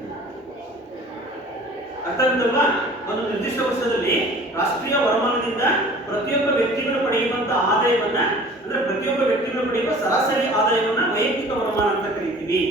ಅರ್ಥ ಆಗುತ್ತಲ್ವಾ? ಒಂದು ನಿರ್ದಿಷ್ಟ ವರ್ಷದಲ್ಲಿ ರಾಷ್ಟ್ರೀಯ ವರಮಾನದಿಂದ ಪ್ರತಿಯೊಬ್ಬ ವ್ಯಕ್ತಿಗಳು ಪಡೆಯುವಂತಹ ಆದಾಯವನ್ನ, ಅಂದ್ರೆ ಪ್ರತಿಯೊಬ್ಬ ವ್ಯಕ್ತಿಗಳು ಪಡೆಯುವ ಸರಾಸರಿ ಆದಾಯವನ್ನ ವೈಯಕ್ತಿಕ ವರಮಾನ ಅಂತ ಕರಿತೀವಿ.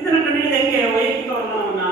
ಇದನ್ನ ಕಂಡುಹಿಡಿದ ಹೆಂಗೆ ವೈಯಕ್ತಿಕ ವರಮಾನವನ್ನ?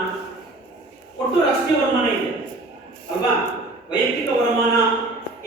ಒಟ್ಟು ರಾಷ್ಟ್ರೀಯ ವರಮಾನ ಇದೆ ಅಲ್ವಾ? ವೈಯಕ್ತಿಕ ವರಮಾನ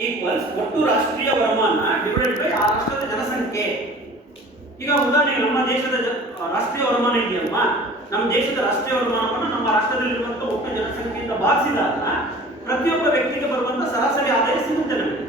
ಈಕ್ವಲ್ಸ್ ಒಟ್ಟು ರಾಷ್ಟ್ರೀಯ ವರಮಾನ ಡಿವೈಡೆಡ್ ಬೈ ಆ ರಾಷ್ಟ್ರದ ಜನಸಂಖ್ಯೆ. ಈಗ ಉದಾಹರಣೆಗೆ ನಮ್ಮ ದೇಶದ ರಾಷ್ಟ್ರೀಯ ವರಮಾನ ಇದೆಯಲ್ವಾ, ನಮ್ಮ ದೇಶದ ರಾಷ್ಟ್ರೀಯ ವರಮಾನವನ್ನು ನಮ್ಮ ರಾಷ್ಟ್ರದಲ್ಲಿರುವಂತಹ ಒಟ್ಟು ಜನಸಂಖ್ಯೆಯಿಂದ ಭಾಗಿಸಿದಾಗ ಪ್ರತಿಯೊಬ್ಬ ವ್ಯಕ್ತಿಗೆ ಬರುವಂತ ಸರಾಸರಿ ಆದಾಯ ಸಿಗುತ್ತೆ ನಮಗೆ.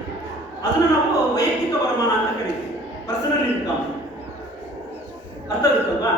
ಅದನ್ನು ನಾವು ವೈಯಕ್ತಿಕ ವರಮಾನ ಅಂತ ಕರಿತೀವಿ, ಪರ್ಸನಲ್ ಇನ್ಕಮ್. ಅರ್ಥ ಆಗುತ್ತಲ್ವಾ?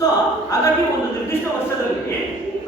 ಸೊ ಹಾಗಾಗಿ ಒಂದು ನಿರ್ದಿಷ್ಟ ವರ್ಷದಲ್ಲಿ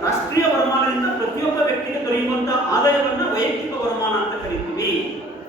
ರಾಷ್ಟ್ರೀಯ ವರಮಾನದಿಂದ ಪ್ರತಿಯೊಬ್ಬ ವ್ಯಕ್ತಿಗೆ ದೊರೆಯುವಂತಹ ಆದಾಯವನ್ನ ವೈಯಕ್ತಿಕ ವರಮಾನ ಅಂತ ಕರಿತೀವಿ,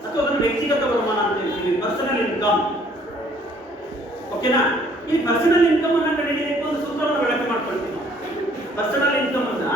ಅಥವಾ ಅದನ್ನು ವ್ಯಕ್ತಿಗತ ವರಮಾನ ಅಂತ ಕರಿತೀವಿ, ಪರ್ಸನಲ್ ಇನ್ಕಮ್. ಓಕೆನಾ? ಈ ಪರ್ಸನಲ್ ಇನ್ಕಮ್ ಅನ್ನ ಕಂಡುಹಿಡಿಯಲಿಕ್ಕೆ ಒಂದು ಸೂತ್ರವನ್ನು ಬಳಕೆ ಮಾಡ್ಕೊಳ್ತೀವಿ ನಾವು. ಪರ್ಸನಲ್ ಇನ್ಕಮ್ ಅನ್ನ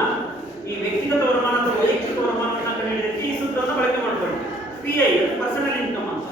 ಈ ವ್ಯಕ್ತಿಗತ ವರಮಾನ ಅಥವಾ ವೈಯಕ್ತಿಕ ವರಮಾನವನ್ನು ಕಂಡುಹಿಡಿಯಲಿಕ್ಕೆ ಈ ಸೂತ್ರವನ್ನು ಬಳಕೆ ಮಾಡಿಕೊಳ್ಳಿ. PI ಪರ್ಸನಲ್ ಇನ್ಕಮ್ ಅಂತ,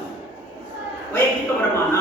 ವೈಯಕ್ತಿಕ ವರಮಾನ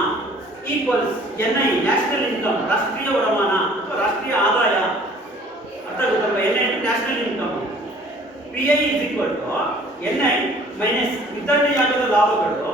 ಈಕ್ವಲ್ಸ್ NI ನ್ಯಾಷನಲ್ ಇನ್ಕಮ್ ರಾಷ್ಟ್ರೀಯ ವರಮಾನ ಅಥವಾ ರಾಷ್ಟ್ರೀಯ ಆದಾಯ. ಅರ್ಥ ಗೊತ್ತಲ್ವಾ? NI national income. PI is equal to NI minus ವಿತರಣೆಯಾಗದ ಲಾಭಗಳು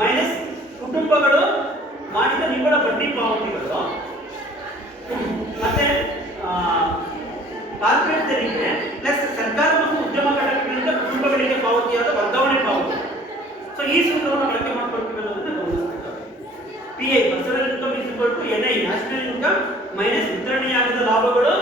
ಮೈನಸ್ ಕುಟುಂಬಗಳು ಮಾಡಿದ ನಿವ್ವಳ ಬಡ್ಡಿ ಪಾವತಿಗಳು ಮತ್ತೆ ಕಾರ್ಪೊರೇಟ್ ತೆರಿಗೆ ಪ್ಲಸ್ ಸರ್ಕಾರ ಮತ್ತು ಉದ್ಯಮ ಘಟಕಗಳಿಂದ ಕುಟುಂಬಗಳಿಗೆ ಪಾವತಿಯಾದ ವರ್ಗಾವಣೆ ಪಾವತಿ. ಸೊ ಈ ಸೂತ್ರವನ್ನು ಬಳಕೆ ಮಾಡಿಕೊಳ್ತೀವಿ ಅನ್ನೋದನ್ನ ಗಮನಿಸಬೇಕಾಗುತ್ತೆ. PI personal income is equal to NI national income minus ವಿತರಣೆಯಾಗದ ಲಾಭಗಳು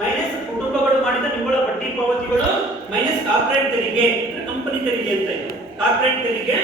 ಮೈನಸ್ ಕುಟುಂಬಗಳು ಮಾಡಿದ ನಿವ್ವಳ ಬಡ್ಡಿ ಪಾವತಿಗಳು ಮೈನಸ್ ಕಾರ್ಪೊರೇಟ್ ತೆರಿಗೆ ಕಂಪನಿ ತೆರಿಗೆ ಅಂತ ಇದೆ. ಕಾರ್ಪೊರೇಟ್ ತೆರಿಗೆ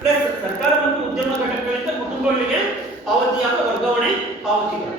ಪ್ಲಸ್ ಸರ್ಕಾರ ಮತ್ತು ಉದ್ಯಮ ಘಟಕಗಳಿಂದ ಕುಟುಂಬಗಳಿಗೆ ಪಾವತಿಯಾದ ವರ್ಗಾವಣೆ ಪಾವತಿಗಳು.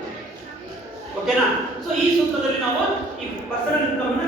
ಓಕೆನಾ? ಸೊ ಈ ಸೂತ್ರದಲ್ಲಿ ನಾವು ಈ ಪರ್ಸನಲ್ ಇನ್ಕಮ್ ಅನ್ನು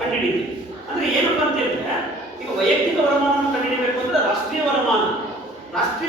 ಕಂಡುಹಿಡಿತೀವಿ. ಅಂದ್ರೆ ಏನಪ್ಪಾ ಅಂತ ಹೇಳಿದ್ರೆ, ಈಗ ವೈಯಕ್ತಿಕ ವರಮಾನವನ್ನು ಕಂಡುಹಿಡಿಯಬೇಕು ಅಂದ್ರೆ ರಾಷ್ಟ್ರೀಯ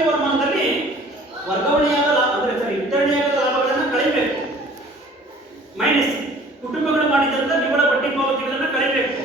ವರಮಾನದಲ್ಲಿ ವರ್ಗಾವಣೆಯಾದ ವಿತರಣೆಯಾದ ಲಾಭಗಳನ್ನು ಕಳೆಯಬೇಕು, ಮೈನಸ್ ಕುಟುಂಬಗಳು ಮಾಡಿದಂತ ನಿವ್ವಳ ಬಡ್ಡಿ ಪಾವತಿಗಳನ್ನು ಕಳೆಯಬೇಕು,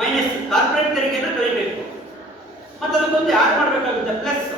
ಮೈನಸ್ ಕಾರ್ಪೊರೇಟ್ ತೆರಿಗೆಯನ್ನು ಕಳೆಯಬೇಕು. ಮತ್ತೆ ಅದಕ್ಕೊಂದು ಆಡ್ ಮಾಡಬೇಕಾಗುತ್ತೆ ಪ್ಲಸ್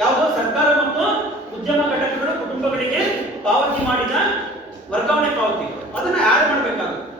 ಯಾವುದೋ ಸರ್ಕಾರ ಮತ್ತು ಉದ್ಯಮ ಘಟಕಗಳು ಕುಟುಂಬಗಳಿಗೆ ಪಾವತಿ ಮಾಡಿದ ವರ್ಗಾವಣೆ ಪಾವತಿಗಳು ಅದನ್ನ ಆಡ್ ಮಾಡಬೇಕಾಗುತ್ತೆ.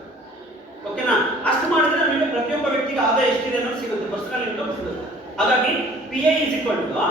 ಓಕೆನಾ? ಅಷ್ಟು ಮಾಡಿದ್ರೆ ನಮಗೆ ಪ್ರತಿಯೊಬ್ಬ ವ್ಯಕ್ತಿಗೆ ಆದಾಯ ಎಷ್ಟಿದೆ ಅನ್ನೋದು ಸಿಗುತ್ತೆ, ಪರ್ಸನಲ್ ಇನ್ಕಮ್ ಸಿಗುತ್ತೆ. ಹಾಗಾಗಿ PI is equal to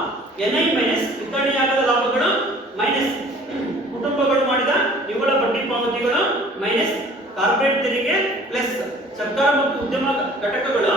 NI minus ವಿತರಣೆಯಾಗದ ಲಾಭಗಳು ಮೈನಸ್ ಕುಟುಂಬಗಳು ಮಾಡಿದ ನಿವ್ವಳ ಬಡ್ಡಿ ಪಾವತಿಗಳು ಮೈನಸ್ ಕಾರ್ಪೊರೇಟ್ ತೆರಿಗೆ ಪ್ಲಸ್ ಸರ್ಕಾರ ಮತ್ತು ಉದ್ಯಮ ಘಟಕಗಳು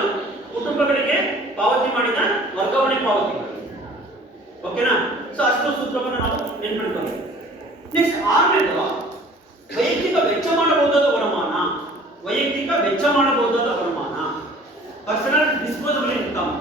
ಕುಟುಂಬಗಳಿಗೆ ಪಾವತಿ ಮಾಡಿದ ವರ್ಗಾವಣೆ ಪಾವತಿಗಳು. ಓಕೆನಾ? ಸೊ ಅಷ್ಟು ಸೂತ್ರವನ್ನು ನಾವು ನೆನಪಿಟ್ಕೊಳ್ಳಿ. ನೆಕ್ಸ್ಟ್ ಆರನೇದು ವೈಯಕ್ತಿಕ ವೆಚ್ಚ ಮಾಡಬಹುದಾದ ವರಮಾನ. ವೈಯಕ್ತಿಕ ವೆಚ್ಚ ಮಾಡಬಹುದಾದ ವರಮಾನ ಪರ್ಸನಲ್ ಡಿಸ್ಪೋಸಬಲ್ ಇನ್ಕಮ್.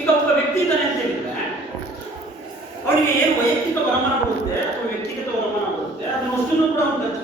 ಈಗ ಒಬ್ಬ ವ್ಯಕ್ತಿ ಇದ್ದಾನೆ ಅಂತ ಹೇಳಿದ್ರೆ ಅವನಿಗೆ ಏನು ವೈಯಕ್ತಿಕ ವರಮಾನ ಬರುತ್ತೆ ಅಥವಾ ವ್ಯಕ್ತಿಗತ ವರಮಾನ ಬರುತ್ತೆ ಅದನ್ನ ಅಷ್ಟನ್ನು ಕೂಡ ಅವನು ಖರ್ಚು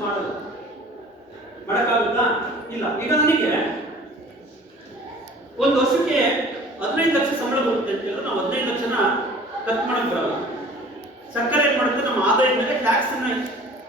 ಮಾಡಕ್ಕಾಗುತ್ತಾ? ಇಲ್ಲ. ಈಗ ನನಗೆ ಒಂದು ವರ್ಷಕ್ಕೆ 15 ಲಕ್ಷ ಸಂಬಳ ಬರುತ್ತೆ ಅಂತ ಹೇಳಿದ್ರೆ ನಾವು 15 ಲಕ್ಷನ ಖರ್ಚು ಮಾಡಕ್ ಬರಲ್ಲ. ಸರ್ಕಾರ ಏನ್ ಮಾಡುತ್ತೆ, ನಮ್ಮ ಆದಾಯದ ಮೇಲೆ ಟ್ಯಾಕ್ಸ್ ಅನ್ನ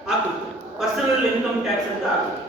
ಹಾಕುತ್ತೆ, ಪರ್ಸನಲ್ ಇನ್ಕಮ್ ಟ್ಯಾಕ್ಸ್ ಅಂತ ಹಾಕುತ್ತೆ.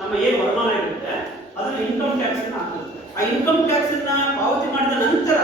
ನಮ್ಮ ಏನು ವರಮಾನ ಇರುತ್ತೆ ಅದನ್ನ ಇನ್ಕಮ್ ಟ್ಯಾಕ್ಸ್ ಅನ್ನ ಹಾಕುತ್ತೆ. ಆ ಇನ್ಕಮ್ ಟ್ಯಾಕ್ಸ್ ಅನ್ನ ಪಾವತಿ ಮಾಡಿದ ನಂತರ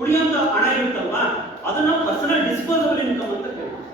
ಉಳಿಯುವಂತ ಹಣ ಇರುತ್ತಲ್ವಾ ಅದನ್ನ ಪರ್ಸನಲ್ ಡಿಸ್ಪೋಸಬಲ್ ಇನ್ಕಮ್ ಅಂತ ಕೇಳ್ತೀವಿ.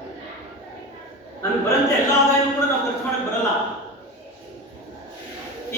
ನಮ್ಗೆ ಬರಂತೆ ಎಲ್ಲ ಆದಾಯನೂ ಕೂಡ ನಾವು ಖರ್ಚು ಮಾಡಕ್ ಬರಲ್ಲ.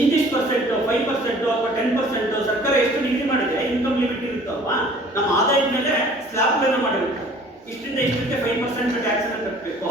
ಇಂತಿಷ್ಟು ಪರ್ಸೆಂಟ್ 5% ಅಥವಾ 10% ಸರ್ಕಾರ ಎಷ್ಟು ನಿಗದಿ ಮಾಡಿದೆ ಇನ್ಕಮ್ ಲಿಮಿಟ್ ಇರುತ್ತಲ್ವಾ ನಮ್ಮ ಆದಾಯದ ಮೇಲೆ ಸ್ಲ್ಯಾಬ್ ಅನ್ನು ಮಾಡಿರುತ್ತೆ. ಇಷ್ಟರಿಂದ ಇಷ್ಟಕ್ಕೆ 5% ಟ್ಯಾಕ್ಸ್ ಅನ್ನು ಕಟ್ಟಬೇಕು,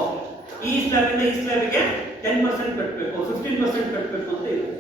ಈ ಸ್ಲ್ಯಾಬಿಂದ ಈ ಸ್ಲ್ಯಾಬಿಗೆ 10% ಕಟ್ಟಬೇಕು, 15% ಕಟ್ಟಬೇಕು ಅಂತ ಇರುತ್ತೆ.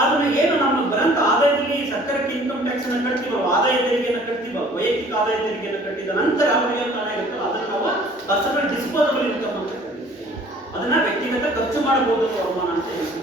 ಆದ್ರೆ ಏನು ನಮ್ಮ ಬರಂತ ಆದಾಯದಲ್ಲಿ ಸರ್ಕಾರಕ್ಕೆ ಇನ್ಕಮ್ ಟ್ಯಾಕ್ಸ್ ಅನ್ನು ಕಟ್ತೀವೋ, ಆದಾಯ ತೆರಿಗೆಯನ್ನು ಕಟ್ತೀವೋ, ವೈಯಕ್ತಿಕ ಆದಾಯ ತೆರಿಗೆಯನ್ನು ಕಟ್ಟಿದ ನಂತರ ಉಳಿಯುವಂತ ಹಣ ಇರುತ್ತಲ್ಲ ಅದನ್ನು ನಾವು ಪರ್ಸನಲ್ ಡಿಸ್ಪೋಸಬಲ್ ಇನ್ಕಮ್ ಅಂತ ಕರೀತೀವಿ. ಅದನ್ನ ವ್ಯಕ್ತಿಗತ ಖರ್ಚು ಮಾಡಬಹುದು ವರಮಾನ ಅಂತ ಹೇಳ್ತೀವಿ.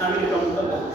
ನಾವಿಲ್ಲಿ ಗಮನಿಸಬಹುದು.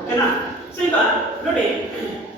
ಓಕೆನಾ? ಸೊ ಈಗ ನೋಡಿ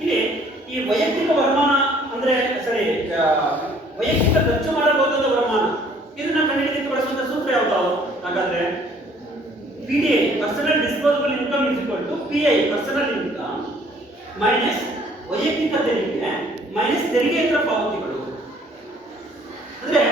ಇಲ್ಲಿ ಈ ವೈಯಕ್ತಿಕ ವರಮಾನ ಅಂದ್ರೆ ವೈಯಕ್ತಿಕ ಖರ್ಚು ಮಾಡಬಹುದಾದ ವರಮಾನ ಇದನ್ನ ಕಂಡುಹಿಡಿಯಲಿಕ್ಕೆ ಬಳಸುವಂತ ಸೂತ್ರ ಯಾವುದು? ಹಾಗಾದ್ರೆ PDI personal disposable income is equal to PI personal income minus ವೈಯಕ್ತಿಕ ತೆರಿಗೆ ಮೈನಸ್ ತೆರಿಗೆಯೇತರ ಪಾವತಿಗಳು. ಅಂದ್ರೆ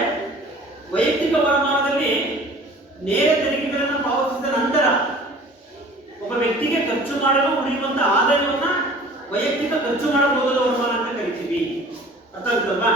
ವೈಯಕ್ತಿಕ ವರಮಾನದಲ್ಲಿ ನೇರ ತೆರಿಗೆಗಳನ್ನು ಪಾವತಿಸಿದ ನಂತರ ಒಬ್ಬ ವ್ಯಕ್ತಿಗೆ ಖರ್ಚು ಮಾಡಲು ಉಳಿಯುವಂತ ಆದಾಯವನ್ನ ವೈಯಕ್ತಿಕ ಖರ್ಚು ಮಾಡಬಹುದಾದ ವರಮಾನ ಅಂತ ಕರಿತೀವಿ. ಅರ್ಥ ಆಗುತ್ತಲ್ವಾ?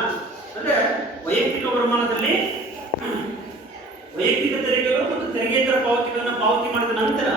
ಅಂದ್ರೆ ವೈಯಕ್ತಿಕ ವರಮಾನದಲ್ಲಿ ವೈಯಕ್ತಿಕ ತೆರಿಗೆಗಳು ಮತ್ತು ತೆರಿಗೆಯೇತರ ಪಾವತಿಗಳನ್ನು ಪಾವತಿ ಮಾಡಿದ ನಂತರ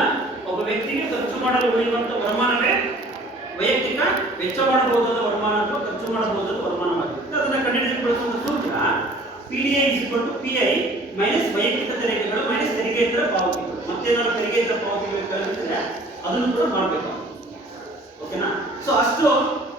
ಒಬ್ಬ ವ್ಯಕ್ತಿಗೆ ಖರ್ಚು ಮಾಡಲು ಉಳಿಯುವಂತ ವರಮಾನವೇ ವೈಯಕ್ತಿಕ ವೆಚ್ಚ ಮಾಡಬಹುದಾದ ವರಮಾನ ಅಥವಾ ಖರ್ಚು ಮಾಡಬಹುದಾದ ವರಮಾನವಾಗಿರುತ್ತೆ. ಅದನ್ನ ಕಂಡುಹಿಡಿಯಲು ಬಳಸುವಂತ ಸೂತ್ರ PDI is equal to PI minus ವೈಯಕ್ತಿಕ ತೆರಿಗೆಗಳು ಮೈನಸ್ ತೆರಿಗೆಯೇತರ ಪಾವತಿಗಳು. ಮತ್ತೇನಾದ್ರು ತೆರಿಗೆಯೇತರ ಪಾವತಿಗಳು ಕಲಿಸಿದ್ರೆ ಅದನ್ನು ಕೂಡ ಮಾಡಬೇಕು. ಓಕೆನಾ? ಸೊ ಅಷ್ಟು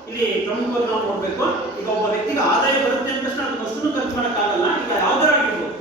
ಇಲ್ಲಿ ಪ್ರಮುಖವಾಗಿ ನಾವು ನೋಡ್ಬೇಕು. ಈಗ ಒಬ್ಬ ವ್ಯಕ್ತಿಗೆ ಆದಾಯ ಬರುತ್ತೆ ಅಂತ ತಕ್ಷಣ ಅದನ್ನ ಅಷ್ಟನ್ನು ಖರ್ಚು ಮಾಡಕ್ಕಾಗಲ್ಲ. ಈಗ ಯಾವ್ದಾರ ಆಗಿರ್ಬೋದು,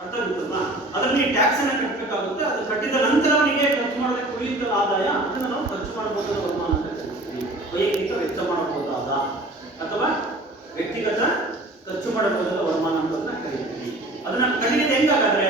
ಅರ್ಥ ಆಗುತ್ತಲ್ಲ, ಅದರಲ್ಲಿ ಟ್ಯಾಕ್ಸ್ ಅನ್ನ ಕಟ್ಟಬೇಕಾಗುತ್ತೆ. ಅದು ಕಟ್ಟಿದ ನಂತರ ಅವನಿಗೆ ಖರ್ಚು ಮಾಡೋದಕ್ಕೆ ಉಳಿಯುತ್ತ ಆದಾಯ ಅದನ್ನು ನಾವು ಖರ್ಚು ಮಾಡಬಹುದಾದ ವರಮಾನ ಅಂತ ಕರಿತೀವಿ. ವೈಯಕ್ತಿಕ ವೆಚ್ಚ ಮಾಡಬಹುದಾದ ಅಥವಾ ವ್ಯಕ್ತಿಗತ ಖರ್ಚು ಮಾಡಬಹುದಾದ ವರಮಾನ ಅಂತ ಕರೀತೀವಿ. ಅದನ್ನ ಕಂಡುಹಿಡಿದು ಹೆಂಗಾದ್ರೆ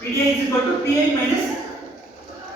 PDI is equal to PI minus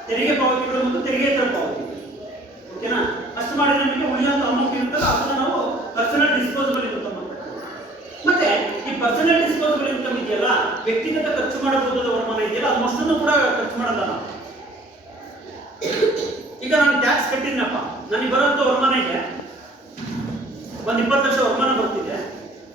ತೆರಿಗೆ ಪಾವತಿಗಳು ಮತ್ತು ತೆರಿಗೆಯೇತರ ಪಾವತಿಗಳು. ಓಕೆನಾ? ಅಷ್ಟು ಮಾಡಿದ್ರೆ ನಮಗೆ ಉಳಿಯುವಂತ ಅಮೌಂಟ್ ಇರುತ್ತಲ್ಲ ಅದನ್ನ ನಾವು ಪರ್ಸನಲ್ ಡಿಸ್ಪೋಸಬಲ್ ಇನ್ಕಮ್ ಅಂತ. ಮತ್ತೆ ಈ ಪರ್ಸನಲ್ ಡಿಸ್ಪೋಸಬಲ್ ಇನ್ಕಮ್ ಇದೆಯಲ್ಲ ವ್ಯಕ್ತಿಗತ ಖರ್ಚು ಮಾಡಬಹುದಾದ ವರಮಾನ ಇದೆಯಲ್ಲ ಅದು ಅಷ್ಟನ್ನು ಕೂಡ ಖರ್ಚು ಮಾಡಲ್ಲ ನಾವು. ಈಗ ನಾನು ಟ್ಯಾಕ್ಸ್ ಕಟ್ಟಿದ್ನಪ್ಪ, ನನಗೆ ಬರುವಂತ ವರಮಾನ ಇದೆ, ಒಂದು 20 ಲಕ್ಷ ವರಮಾನ ಬರ್ತಿದೆ,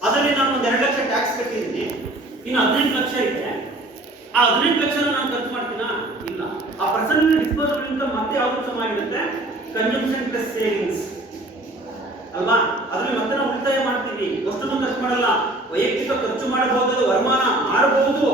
ಅದರಲ್ಲಿ ನಾನು ಒಂದು 2 ಲಕ್ಷ ಟ್ಯಾಕ್ಸ್ ಕಟ್ಟಿದ್ದೀನಿ, ಇನ್ನು 18 ಲಕ್ಷ ಇದೆ. ಆ 18 ಲಕ್ಷ ನಾನು ಖರ್ಚು ಮಾಡ್ತೀನಾ? ಇಲ್ಲ. ಆ ಪರ್ಸನಲ್ ಡಿಸ್ಪೋಸಬಲ್ ಇನ್ಕಮ್ ಮತ್ತೆ ಯಾವುದು ಸಮ ಆಗಿರುತ್ತೆ? ಕನ್ಸಂಪ್ಷನ್ ಪ್ಲಸ್ ಸೇವಿಂಗ್ಸ್ ಅಲ್ವಾ? ಅದ್ರಲ್ಲಿ ಮತ್ತೆ ನಾವು ಉಳಿತಾಯ ಮಾಡ್ತೀವಿ, ಅಷ್ಟನ್ನು ಖರ್ಚು ಮಾಡಲ್ಲ. ವೈಯಕ್ತಿಕ ಖರ್ಚು ಮಾಡಬಹುದಾದ ವರಮಾನ ಮಾಡಬಹುದು,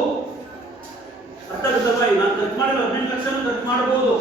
ಅರ್ಥ ಆಗುತ್ತಲ್ವಾ? ನಾನು ಖರ್ಚು ಮಾಡಿದ್ರೆ 18 ಲಕ್ಷ ಖರ್ಚು ಮಾಡಬಹುದು,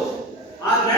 ಆದ್ರೆ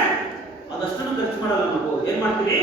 ಅದಷ್ಟನ್ನು ಖರ್ಚು ಮಾಡಲ್ಲ. ನಾವು ಏನ್ ಮಾಡ್ತೀವಿ?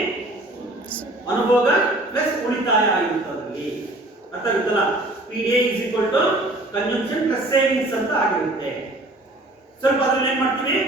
ಅನುಭೋಗ ಪ್ಲಸ್ ಉಳಿತಾಯ ಆಗಿರುತ್ತದೆ. ಅರ್ಥ ಆಗುತ್ತಲ್ಲ? PDA is equal to consumption plus savings ಅಂತ ಆಗಿರುತ್ತೆ. ಸ್ವಲ್ಪ ಅದ್ರಲ್ಲಿ ಏನ್ ಮಾಡ್ತೀವಿ?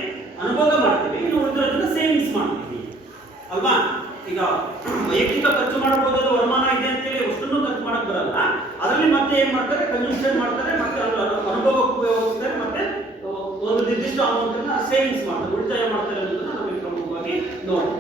ಅನುಭೋಗ ಮಾಡ್ತೀವಿ, ಇನ್ನು ಉಳಿದಿರೋದನ್ನ ಸೇವಿಂಗ್ಸ್ ಮಾಡ್ತೀವಿ ಅಲ್ವಾ? ಈಗ ವೈಯಕ್ತಿಕ ಖರ್ಚು ಮಾಡಬಹುದಾದ ವರಮಾನ ಇದೆ ಅಂತೇಳಿ ಅಷ್ಟನ್ನು ಖರ್ಚು ಮಾಡಕ್ ಬರಲ್ಲ. ಅದರಲ್ಲಿ ಮತ್ತೆ ಏನ್ ಮಾಡ್ತಾರೆ? ಕನ್ಸಂಪ್ಷನ್ ಮಾಡ್ತಾರೆ, ಮತ್ತೆ ಅನುಭವಕ್ಕೆ ಉಪಯೋಗಿಸ್ತಾರೆ, ಮತ್ತೆ ಒಂದು ನಿರ್ದಿಷ್ಟ ಅಮೌಂಟ್ ಅನ್ನ ಸೇವಿಂಗ್ಸ್ ಮಾಡ್ತಾರೆ, ಉಳಿತಾಯ ಮಾಡ್ತಾರೆ ಅನ್ನೋದನ್ನ ನಾವು ಪ್ರಮುಖವಾಗಿ ನೋಡಿ.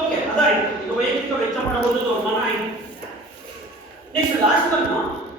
ಓಕೆ, ಅದಾಯ್ತು. ಈಗ ವೈಯಕ್ತಿಕ ವೆಚ್ಚ ಮಾಡಬಹುದಾದ ವರಮಾನ ಆಯ್ತು. ನೆಕ್ಸ್ಟ್ ಲಾಸ್ಟ್ ಒನ್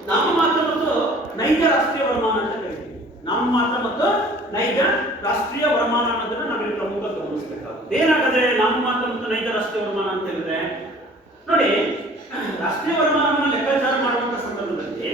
ನಾಮಮಾತ್ರ ಮತ್ತು ನೈಜ ರಾಷ್ಟ್ರೀಯ ವರಮಾನ ಅಂತ ಕರಿತೀವಿ. ನಾಮಮಾತ್ರ ಮತ್ತು ನೈಜ ರಾಷ್ಟ್ರೀಯ ವರಮಾನ ಅನ್ನೋದನ್ನ ನಾವಿಲ್ಲಿ ಪ್ರಮುಖ ಗಮನಿಸಬೇಕಾಗುತ್ತೆ. ಏನಾಗದೆ ನಾಮಮಾತ್ರ ಮತ್ತು ನೈಜ ರಾಷ್ಟ್ರೀಯ ವರಮಾನ ಅಂತ ಹೇಳಿದ್ರೆ, ನೋಡಿ, ರಾಷ್ಟ್ರೀಯ ವರಮಾನವನ್ನು ಲೆಕ್ಕಾಚಾರ ಮಾಡುವಂತ ಸಂದರ್ಭದಲ್ಲಿ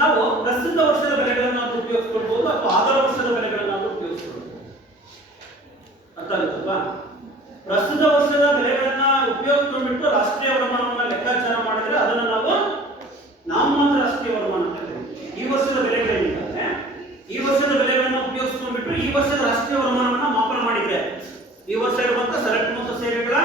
ನಾವು ಪ್ರಸ್ತುತ ವರ್ಷದ ಬೆಲೆಗಳನ್ನು ಉಪಯೋಗಿಸ್ಕೊಳ್ಬಹುದು ಅಥವಾ ಆಧಾರ ವರ್ಷದ ಬೆಲೆಗಳನ್ನು ಉಪಯೋಗಿಸ್ಕೊಳ್ಬಹುದು. ಅರ್ಥ ಆಗುತ್ತಲ್ವಾ? ಪ್ರಸ್ತುತ ವರ್ಷದ ಬೆಲೆಗಳನ್ನ ಉಪಯೋಗಿಸ್ಕೊಂಡ್ಬಿಟ್ಟು ರಾಷ್ಟ್ರೀಯ ವರಮಾನವನ್ನ ಲೆಕ್ಕಾಚಾರ ಮಾಡಿದ್ರೆ ಅದನ್ನ ನಾವು ನಾಮಮಾತ್ರ ರಾಷ್ಟ್ರೀಯ ವರಮಾನ ಅಂತ ಕರೀತೀವಿ. ಈ ವರ್ಷದ ಬೆಲೆಗಳೇನಿದೆ, ಈ ವರ್ಷದ ಬೆಲೆಗಳನ್ನು ಉಪಯೋಗಿಸ್ಕೊಂಡ್ಬಿಟ್ಟು ಈ ವರ್ಷದ ರಾಷ್ಟ್ರೀಯ ವರಮಾನವನ್ನ ಮಾಪನ ಮಾಡಿದ್ರೆ, ಈ ವರ್ಷ ಇರುವಂತ ಸರಕು ಮತ್ತು ಸೇವೆಗಳ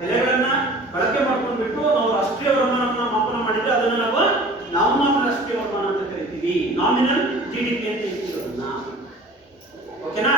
ಬೆಲೆಗಳನ್ನ ಬಳಕೆ ಮಾಡ್ಕೊಂಡ್ಬಿಟ್ಟು ನಾವು ರಾಷ್ಟ್ರೀಯ ವರಮಾನವನ್ನ ಮಾಪನ ಮಾಡಿದ್ರೆ ಅದನ್ನ ನಾವು ನಾಮಮಾತ್ರ ರಾಷ್ಟ್ರೀಯ ವರಮಾನ ಅಂತ ಕರಿತೀವಿ. ನಾಮಿನಲ್ GDP ಅಂತ ಹೇಳ್ತೀವಿ ಅದನ್ನ. ಓಕೆನಾ?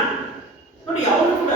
ನೋಡಿ, ಯಾವುದು ಕೂಡ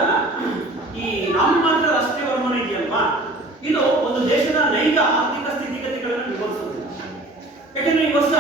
ಈ ನಾಮಮಾತ್ರ ರಾಷ್ಟ್ರೀಯ ವರಮಾನ ಇದೆಯಲ್ವಾ, ಇದು ಒಂದು ದೇಶದ ನೈಜ ಆರ್ಥಿಕ ಸ್ಥಿತಿಗತಿಗಳನ್ನು ವಿವರಿಸುತ್ತದೆ. ಯಾಕಂದ್ರೆ ಈ ವರ್ಷ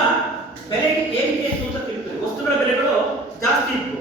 ಬೆಲೆ ಏರಿಕೆ ಇತ್ತು ಅಂತ ತಿಳಿಯುತ್ತದೆ, ವಸ್ತುಗಳ ಬೆಲೆಗಳು ಜಾಸ್ತಿ ಇತ್ತು.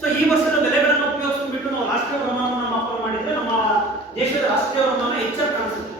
ಸೊ ಈ ವರ್ಷದ ಬೆಲೆಗಳನ್ನು ಉಪಯೋಗಿಸ್ಬಿಟ್ಟು ನಾವು ರಾಷ್ಟ್ರೀಯ ವರಮಾನವನ್ನು ಮಾಪನ ಮಾಡಿದ್ರೆ ನಮ್ಮ ದೇಶದ ರಾಷ್ಟ್ರೀಯ ವರಮಾನ ಹೆಚ್ಚಾಗಿ ಕಾಣಿಸುತ್ತೆ.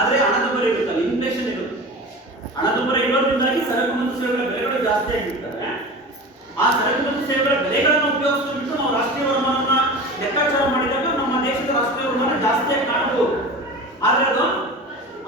ಆದ್ರೆ ಹಣದುಬ್ಬರ ಇರುತ್ತಲ್ಲ, ಇನ್ಫ್ಲೇಷನ್ ಇರುತ್ತೆ. ಹಣದುಬ್ಬರ ಇರೋದ್ರಿಂದಾಗಿ ಸರಕು ಮತ್ತು ಸೇವೆಗಳ ಬೆಲೆಗಳು ಜಾಸ್ತಿ ಆಗಿರ್ತವೆ. ಆ ಸರಕು ಮತ್ತು ಸೇವೆಗಳ ಬೆಲೆಗಳನ್ನು ಉಪಯೋಗಿಸ್ಬಿಟ್ಟು ನಾವು ರಾಷ್ಟ್ರೀಯ ವರಮಾನವನ್ನ ಲೆಕ್ಕಾಚಾರ ಮಾಡಿದಾಗ ನಮ್ಮ ದೇಶದ ರಾಷ್ಟ್ರೀಯ ವರಮಾನ ಜಾಸ್ತಿಯಾಗಿ ಕಾಣಬಹುದು. ಆದ್ರೆ ಅದು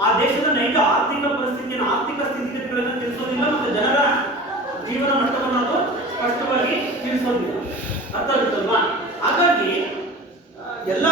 ಆ ದೇಶದ ನೈಜ ಆರ್ಥಿಕ ಪರಿಸ್ಥಿತಿಯನ್ನು, ಆರ್ಥಿಕ ಸ್ಥಿತಿಗತಿಗಳನ್ನು ತಿಳಿಸೋದಿಲ್ಲ ಮತ್ತು ಜನರ ಜೀವನ ಮಟ್ಟವನ್ನು ಅದು ಸ್ಪಷ್ಟವಾಗಿ ತಿಳಿಸೋದಿಲ್ಲ. ಅರ್ಥ ಆಗುತ್ತಲ್ವಾ? ಹಾಗಾಗಿ ಎಲ್ಲ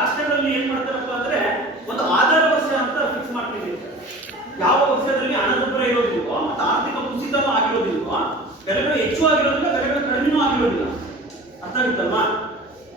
ರಾಷ್ಟ್ರಗಳಲ್ಲಿ ಏನ್ ಮಾಡ್ತಾರಪ್ಪ ಅಂದ್ರೆ ಒಂದು ಆಧಾರ ವರ್ಷ ಅಂತ ಫಿಕ್ಸ್ ಮಾಡ್ತೀವಿ. ಯಾವ ವರ್ಷದಲ್ಲಿ ಹಣದುಬ್ಬರ ಇರೋದಿಲ್ವೋ ಮತ್ತು ಆರ್ಥಿಕ ಕುಸಿತನೂ ಆಗಿರೋದಿಲ್ವೋ, ಬೆಲೆಗಳು ಹೆಚ್ಚು ಆಗಿರೋದಿಲ್ಲ, ಬೆಲೆಗಳು ಕಡಿಮೆನೂ ಆಗಿರೋದಿಲ್ಲ. ಅರ್ಥ ಆಗುತ್ತಲ್ವಾ?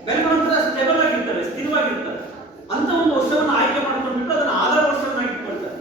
ಬೆಲೆಗಳು ಸ್ಟೇಬಲ್ ಆಗಿರ್ತವೆ, ಸ್ಥಿರವಾಗಿರ್ತವೆ. ಅಂತ ಒಂದು ವರ್ಷವನ್ನು ಆಯ್ಕೆ ಮಾಡ್ಕೊಂಡ್ಬಿಟ್ಟು ಅದನ್ನ ಆಧಾರ ವರ್ಷವನ್ನಾಗಿ ಇಟ್ಕೊಳ್ತಾರೆ.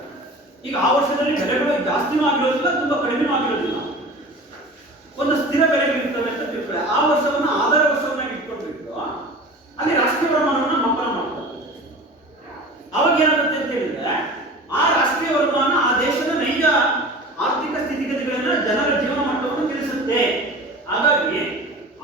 ಈಗ ಆ ವರ್ಷದಲ್ಲಿ ಬೆಲೆಗಳು ಜಾಸ್ತಿನೂ ಆಗಿರೋದಿಲ್ಲ, ತುಂಬಾ ಕಡಿಮೆನೂ ಆಗಿರೋದಿಲ್ಲ, ಒಂದು ಸ್ಥಿರ ಬೆಲೆಗಳಿರ್ತವೆ ಅಂತ ತಿಳ್ಕೊಳ್ಳಿ. ಆ ವರ್ಷವನ್ನ ಆಧಾರ ವರ್ಷವನ್ನಾಗಿ ಇಟ್ಕೊಂಡ್ಬಿಟ್ಟು ಅಲ್ಲಿ ರಾಷ್ಟ್ರೀಯ ವರಮಾನವನ್ನ ಮಾಪನ ಮಾಡ್ತಾರೆ. ಅವಾಗ ಏನಾಗುತ್ತೆ ಅಂತ ಹೇಳಿದ್ರೆ, ಆ ರಾಷ್ಟ್ರೀಯ ವರಮಾನ ಆ ದೇಶದ ನೈಜ ಆರ್ಥಿಕ ಸ್ಥಿತಿಗತಿಗಳನ್ನ, ಜನರ ಜೀವನ ಮಟ್ಟವನ್ನು ತಿಳಿಸುತ್ತೆ. ಹಾಗಾಗಿ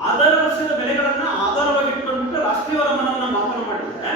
ಆಧಾರ ವರ್ಷದ ಬೆಲೆಗಳನ್ನ ಆಧಾರವಾಗಿ ಇಟ್ಕೊಂಡ್ಬಿಟ್ಟು ರಾಷ್ಟ್ರೀಯ ವರಮಾನವನ್ನ ಮಾಪನ ಮಾಡಿದ್ರೆ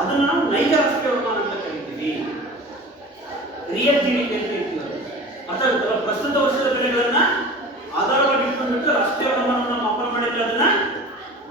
ಅದನ್ನ ನಾವು ನೈಜ ರಾಷ್ಟ್ರೀಯ ವರಮಾನ ಅಂತ ಕರಿತೀವಿ. ರಿಯಲ್ GDP ಅಂತ ಹೇಳ್ತೀವಿ. ಅರ್ಥ ಆಗುತ್ತಲ್ಲ? ಪ್ರಸ್ತುತ ವರ್ಷದ ಬೆಲೆಗಳನ್ನ ಆಧಾರವಾಗಿ ಇಟ್ಕೊಂಡ್ಬಿಟ್ಟು ರಾಷ್ಟ್ರೀಯ ವರಮಾನವನ್ನ ಮಾಪನ ಮಾಡಿದ್ರೆ ಅದನ್ನ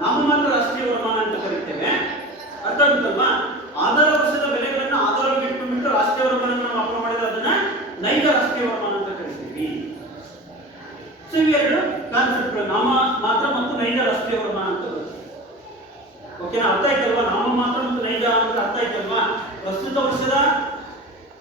ನಾಮಮಾತ್ರ ರಾಷ್ಟ್ರೀಯ ವರಮಾನ ಅಂತ ಕರಿತೇವೆ. ಅರ್ಥ ಆಗುತ್ತಲ್ವಾ? ಆಧಾರ ವರ್ಷದ ಬೆಲೆಗಳನ್ನ ಆಧಾರವಾಗಿ ಇಟ್ಕೊಂಡ್ಬಿಟ್ಟು ರಾಷ್ಟ್ರೀಯ ವರಮಾನವನ್ನ ಮಾಪನ ಮಾಡಿದ್ರೆ ಅದನ್ನ ನೈಜ ರಾಷ್ಟ್ರೀಯ ವರಮಾನ ಅಂತ ಕರಿತೀವಿ. ಸೊ ಇವೆರಡು ಕಾನ್ಸೆಪ್ಟ್, ನಾಮಮಾತ್ರ ಮತ್ತು ನೈಜ ರಾಷ್ಟ್ರೀಯ ವರಮಾನ ಅಂತ ಬರುತ್ತೆ. ಓಕೆನಾ? ಅರ್ಥ ಆಯ್ತಲ್ವಾ? ನಾಮಮಾತ್ರ ಮತ್ತು ನೈಜ ಅಂತ ಅರ್ಥ ಆಯ್ತಲ್ವಾ? ಪ್ರಸ್ತುತ ವರ್ಷದ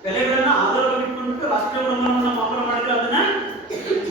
ಬೆಲೆಗಳನ್ನ ಆಧಾರವಾಗಿ ಇಟ್ಕೊಂಡ್ಬಿಟ್ಟು ರಾಷ್ಟ್ರೀಯ ವರಮಾನವನ್ನ ಮಾಪನ ಮಾಡಿದ್ರೆ ಅದನ್ನ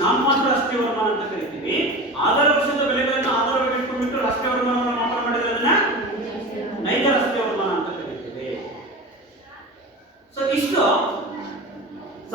ನಾಮಮಾತ್ರ ರಾಷ್ಟ್ರೀಯ ವರಮಾನ ಅಂತ ಕರಿತೀವಿ. ಆಧಾರ ವರ್ಷದ ಬೆಲೆಗಳನ್ನ ಆಧಾರವಾಗಿ ಇಟ್ಕೊಂಡ್ಬಿಟ್ಟು ರಾಷ್ಟ್ರೀಯ ವರಮಾನವನ್ನ ಮಾಪನ ಮಾಡಿದ್ರೆ ಅದನ್ನ ನೈಜ ರಾಷ್ಟ್ರೀಯ ವರಮಾನ ಅಂತ ಕರಿತೀವಿ. ಸೊ ಇಷ್ಟು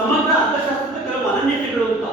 ಸಮಗ್ರ ಅರ್ಥಶಾಸ್ತ್ರದ ಕೆಲವು ಅನನ್ಯತೆಗಳು ಅಂತ.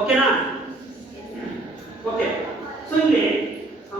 ಓಕೆನಾ? ಓಕೆ. ಸೊ ಇಲ್ಲಿ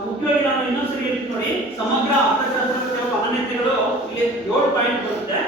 ಮುಖ್ಯವಾಗಿ ನಾನು ಇನ್ನೊಂದ್ಸರಿ ಹೇಳ್ತೀನಿ ನೋಡಿ, ಸಮಗ್ರ ಅರ್ಥಶಾಸ್ತ್ರದ ಕೆಲವು ಅನನ್ಯತೆಗಳು ಇಲ್ಲಿ 7 ಪಾಯಿಂಟ್ ಬರುತ್ತೆ.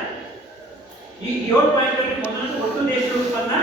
ಈ 7 ಪಾಯಿಂಟ್ ಅಲ್ಲಿ ಮೊದಲನೇದು ಒಟ್ಟು ದೇಶೀಯ ಉತ್ಪನ್ನ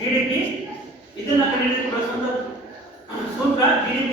GDP. ಇದನ್ನ ಕಂಡುಹಿಡಿಯಲು ಬಳಸುವಂತ ಸೂತ್ರ GDP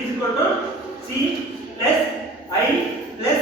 C plus I plus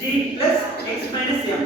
G plus X minus M.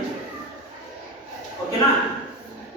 ಓಕೆನಾ?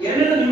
ಎರಡನೇದು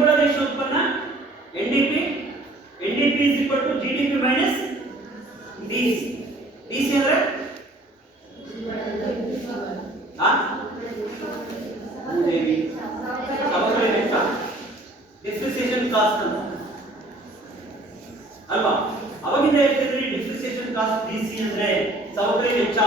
ವೆಚ್ಚ.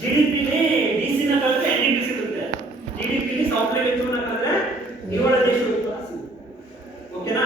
ಜಿಡಿಪಿಲಿ ಡಿಸಿ ನ ಕಳೆದ್ರೆ ಎನ್ಡಿಪಿ ಸಿಗುತ್ತೆ. ಜಿಡಿಪಿಲಿ ಸೌಕರ್ಯ ವೆಚ್ಚವನ್ನ ಕಳೆದ್ರೆ ನಿವ್ವಳ ದೇಶೀಯ ಉತ್ಪನ್ನ ಸಿಗುತ್ತೆ. ಓಕೆನಾ?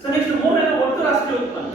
ಸೊ ನೆಕ್ಸ್ಟ್ ಮೂರನೇದು ಒಟ್ಟು ರಾಷ್ಟ್ರೀಯ ಉತ್ಪನ್ನ.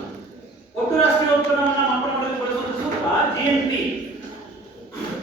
ಒಟ್ಟು ರಾಷ್ಟ್ರೀಯ ಉತ್ಪನ್ನವನ್ನು ಮಾಪನ ಮಾಡಲು ಬಳಸುವ ಸೂತ್ರ GNP,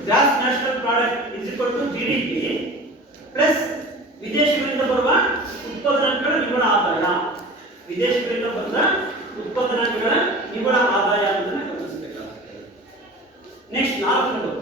gross national product is equal to GDP plus ವಿದೇಶಗಳಿಂದ ಬರುವ ಉತ್ಪಾದನಾಂಗಗಳ ನಿವ್ವಳ ಆದಾಯ. ವಿದೇಶಗಳಿಂದ ಬಂದ ಉತ್ಪಾದನಾಂಗಗಳ ನಿವ್ವಳ ಆದಾಯ ಅಂತ ಗಮನಿಸಬೇಕಾಗುತ್ತೆ. ನೆಕ್ಸ್ಟ್ ನಾಲ್ಕನೇದು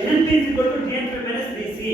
NNP is equal to GNP minus DC.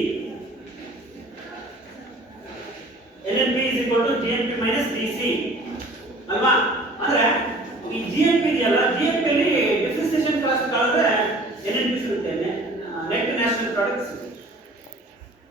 NNP is equal to GNP minus DC ಅಲ್ವಾ? ಅಂದ್ರೆ ಈ ಜಿಎನ್ಪಿ ಇದೆಯಲ್ಲ, ಜಿಎನ್ಪಿ ಅಲ್ಲಿ ಡೆಪ್ರಿಸಿಯೇಷನ್ ಕಾಸ್ಟ್ ಕಳೆದ್ರೆ ಎನ್ಎನ್ಪಿ ಸಿಗುತ್ತೆ, ನೆಟ್ ನ್ಯಾಷನಲ್ ಪ್ರಾಡಕ್ಟ್ ಸಿಗುತ್ತೆ.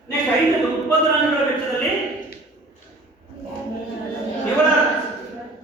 ನೆಕ್ಸ್ಟ್ ಐದನೇದು ಉತ್ಪಾದನಾಂಗಗಳ ವೆಚ್ಚದಲ್ಲಿ ನಿವ್ವಳ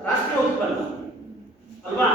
ರಾಷ್ಟ್ರೀಯ ಉತ್ಪನ್ನ ಅಲ್ವಾ?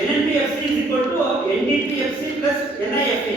ಎನ್ಎನ್ಪಿಎಫ್ಸಿ ಇಸ್ ಈಕ್ವಲ್ ಟು ಎನ್ಡಿಪಿಎಫ್ಸಿ ಪ್ಲಸ್ ಎನ್ಐಎಫ್ಎ.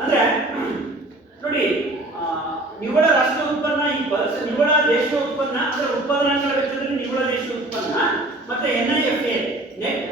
ಅಂದ್ರೆ ನೋಡಿ, ನಿವ್ವಳ ರಾಷ್ಟ್ರೀಯ ಉತ್ಪನ್ನ ನಿವ್ವಳ ದೇಶೀಯ ಉತ್ಪನ್ನ ಅಂದ್ರೆ ಉತ್ಪಾದನಾಂಗಗಳ ವೆಚ್ಚದಲ್ಲಿ ನಿವ್ವಳ ದೇಶೀಯ ಉತ್ಪನ್ನ ಮತ್ತೆ ಎನ್ಐಎಫ್ಎ ನೆಟ್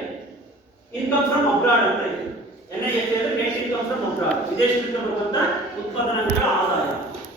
ಇನ್ಕಮ್ ಫ್ರಮ್ ಅಬ್ರಾಡ್ ಅಂತ ಇದೆ. ಎನ್ಐಎಫ್ಎ ಅಂದ್ರೆ ನೆಟ್ ಇನ್ಕಮ್ ಫ್ರಮ್ ಅಬ್ರಾಡ್, ವಿದೇಶದಿಂದ ಬರುವಂತ ಉತ್ಪಾದನಾಂಗಗಳ ಆದಾಯ,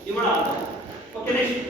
ನಿವ್ವಳ ಆದಾಯ. ಓಕೆ, ನೆಕ್ಸ್ಟ್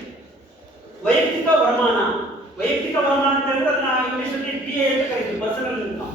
ವೈಯಕ್ತಿಕ ವರಮಾನ. ವೈಯಕ್ತಿಕ ವರಮಾನ ಅಂತ ಹೇಳಿದ್ರೆ ಅದನ್ನ ಇಂಗ್ಲಿಷ್ ಅಲ್ಲಿ ಪಿಎ ಅಂತ ಕರೀತೀವಿ, ಪರ್ಸನಲ್ ಇನ್ಕಮ್.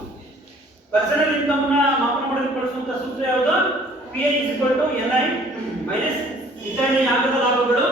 ಪರ್ಸನಲ್ ಇನ್ಕಮ್ ನ ಮಾಪನ ಮಾಡಲು ಬಳಸುವಂತ ಸೂತ್ರ ಯಾವುದು? PA is equal to NI minus ವಿತರಣೆಯಾಗದ ಲಾಭಗಳು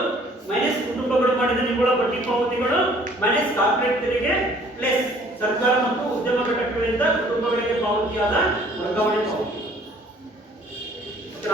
ಮೈನಸ್ ಕುಟುಂಬಗಳು ಮಾಡಿದ ನಿವ್ವಳ ಬಡ್ಡಿ ಪಾವತಿಗಳು ಮೈನಸ್ ಕಾರ್ಪೊರೇಟ್ ತೆರಿಗೆ ಪ್ಲಸ್ ಸರ್ಕಾರ ಮತ್ತು ಉದ್ಯಮ ಘಟಕಗಳಿಂದ ಕುಟುಂಬಗಳಿಗೆ ಪಾವತಿಯಾದ ವರ್ಗಾವಣೆ ಪಾವತಿ.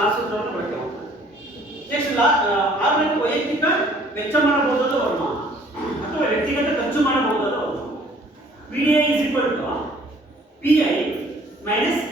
ಆ ಸೂತ್ರವನ್ನು ಬಳಕೆ ಮಾಡ್ತಾರೆ. ನೆಕ್ಸ್ಟ್ ಆರನೇದು ವೈಯಕ್ತಿಕ ವೆಚ್ಚ ಮಾಡಬಹುದಾದ ವರಮಾನ ಅಥವಾ ವ್ಯಕ್ತಿಗತ ಖರ್ಚು ಮಾಡಬಹುದಾದ ವರಮಾನ. PDI is equal to PI minus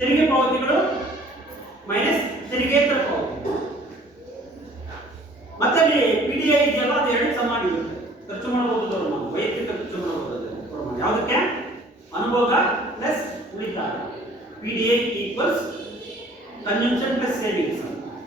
ತೆರಿಗೆ ಪಾವತಿಗಳು ಮೈನಸ್ ತೆರಿಗೆತರ ಪಾವತಿ. ಮತ್ತೆ ಅಲ್ಲಿ ಪಿಡಿಐ ಇದೆಯಲ್ಲ, ಅದು ಎರಡು ಸಮ ಆಗಿರುತ್ತೆ. ಖರ್ಚು ಮಾಡಬಹುದಾದ ವರಮಾನ, ವೈಯಕ್ತಿಕ ಖರ್ಚು ಮಾಡಬಹುದಾದ ವರಮಾನ ಯಾವುದಕ್ಕೆ? ಅನುಭೋಗ ಪ್ಲಸ್ ಉಳಿತಾಯ. PDI equals consumption plus savings.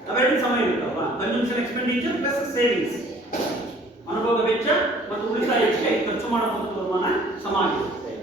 ಅವೆರಡು ಸಮ ಇರುತ್ತಲ್ವಾ? ಕನ್ಸಂಪ್ಷನ್ ಎಕ್ಸ್ಪೆಂಡಿಚರ್ ಪ್ಲಸ್ ಸೇವಿಂಗ್ಸ್, ಅನುಭೋಗ ವೆಚ್ಚ ಮತ್ತು ಉಳಿತಾಯಕ್ಕೆ ಖರ್ಚು ಮಾಡಬಹುದಾದ ವರಮಾನ ಸಮ ಆಗಿರುತ್ತೆ.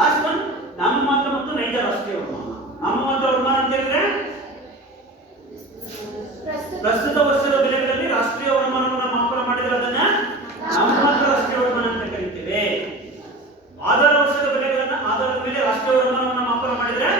ಲಾಸ್ಟ್ ಒನ್ ನಾಮಮಾತ್ರ ಮತ್ತು ನೈಜ ರಾಷ್ಟ್ರೀಯ ವರಮಾನ. ನಾಮಮಾತ್ರ ವರಮಾನ ಅಂತ ಹೇಳಿದ್ರೆ ಪ್ರಸ್ತುತ ವರ್ಷದ ಬೆಲೆಗಳಲ್ಲಿ ರಾಷ್ಟ್ರೀಯ ವರಮಾನವನ್ನು ಮಾಪನ ಮಾಡಿದರೆ ಅದನ್ನ ನಾಮಮಾತ್ರ ರಾಷ್ಟ್ರೀಯ ವರಮಾನ ಅಂತ ಕರೀತೇವೆ. ಆಧಾರ ವರ್ಷದ ಬೆಲೆಗಳನ್ನ ಆಧಾರದ ಮೇಲೆ ರಾಷ್ಟ್ರೀಯ ವರಮಾನವನ್ನು ಮಾಪನ ಮಾಡಿದ್ರೆ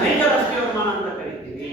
ನೈಜ ರಾಷ್ಟ್ರೀಯ ವರಮಾನ ಅಂತ ಕರೀತೀವಿ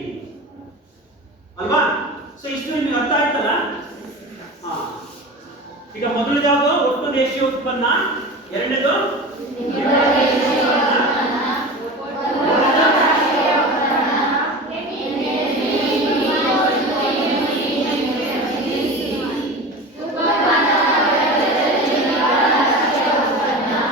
ಅಲ್ವಾ? ಸೊ ಇಷ್ಟು ನಿಮಗೆ ಅರ್ಥ ಆಯ್ತಲ್ಲ? ಈಗ ಮೊದಲನೇದು ಯಾವುದು? ಒಟ್ಟು ದೇಶೀಯ ಉತ್ಪನ್ನ. ಎರಡನೇದು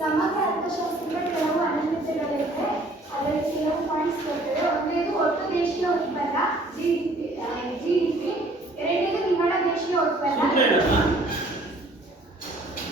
ಸಮಗ್ರ ಅರ್ಥಶಾಸ್ತ್ರದ ಕೆಲವು ಅನುಮಿತಿಗಳಿವೆ. ಅದರಲ್ಲಿ ಕೆಲವು ಪಾಯಿಂಟ್ಸ್ ಬರ್ತವೆ. ಒಂದನೇದು ಒಟ್ಟು ದೇಶೀಯ ಉತ್ಪನ್ನ ಜಿಡಿಪಿ, ಎರಡನೇದು ನಿವ್ವಳ ದೇಶೀಯ ಉತ್ಪನ್ನ.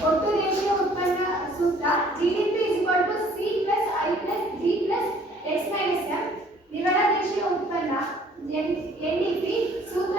ಒಟ್ಟು ದೇಶೀಯ ಉತ್ಪನ್ನ ಸೂತ್ರ GDP is equal to C plus I plus G plus X minus M. ನಿವ್ವಳ ದೇಶೀಯ ಉತ್ಪನ್ನ ಎನ್ಡಿಪಿ ಸೂತ್ರ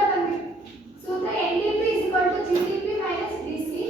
NDP is equal to GDP minus DC.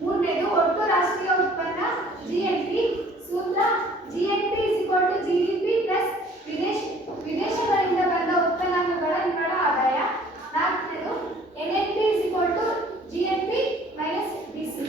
ಮೂರನೇದು ಒಟ್ಟು ರಾಷ್ಟ್ರೀಯ ಉತ್ಪನ್ನ ಜಿಎನ್ಪಿ ಸೂತ್ರ GNP is equal to GDP plus ವಿದೇಶಗಳಿಂದ ಬಂದ ಉತ್ಪನ್ನಾಂಗಗಳ ನಿವ್ವಳ ಆದಾಯ. ನಾಲ್ಕನೇದು NNP is equal to GNP minus DC.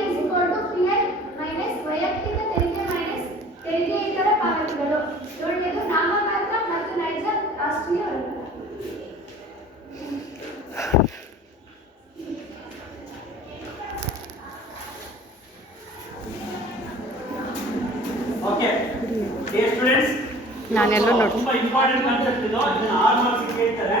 ನಾನೆಲ್ಲೂ ನೋಡಿ ತುಂಬಾ ಇಂಪಾರ್ಟೆಂಟ್ ಕಾನ್ಸೆಪ್ಟ್ ಇದು. ಇದನ್ನ 6 ಮಾರ್ಕ್ಸ್ ಕೇಳ್ತಾರೆ.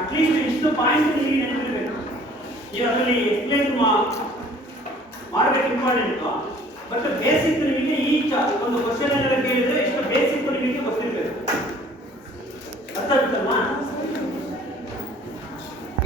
ಅಟ್ಲೀಸ್ಟ್ ಇಷ್ಟು ಪಾಯಿಂಟ್ ನಿಮಗೆ ನೆನಪಿರಬೇಕು. ನೀವು ಅದರಲ್ಲಿ ಎಕ್ಸ್ಪ್ಲೇನ್ ಮಾಡಬೇಕು, ಇಂಪಾರ್ಟೆಂಟ್. ಬಟ್ ಬೇಸಿಕ್ ನಿಮಗೆ ಈ ಒಂದು ಕ್ವಶನ್ ಎಲ್ಲ ಕೇಳಿದ್ರೆ ಇಷ್ಟು ಬೇಸಿಕ್ ನಿಮಗೆ ಗೊತ್ತಿರಬೇಕು.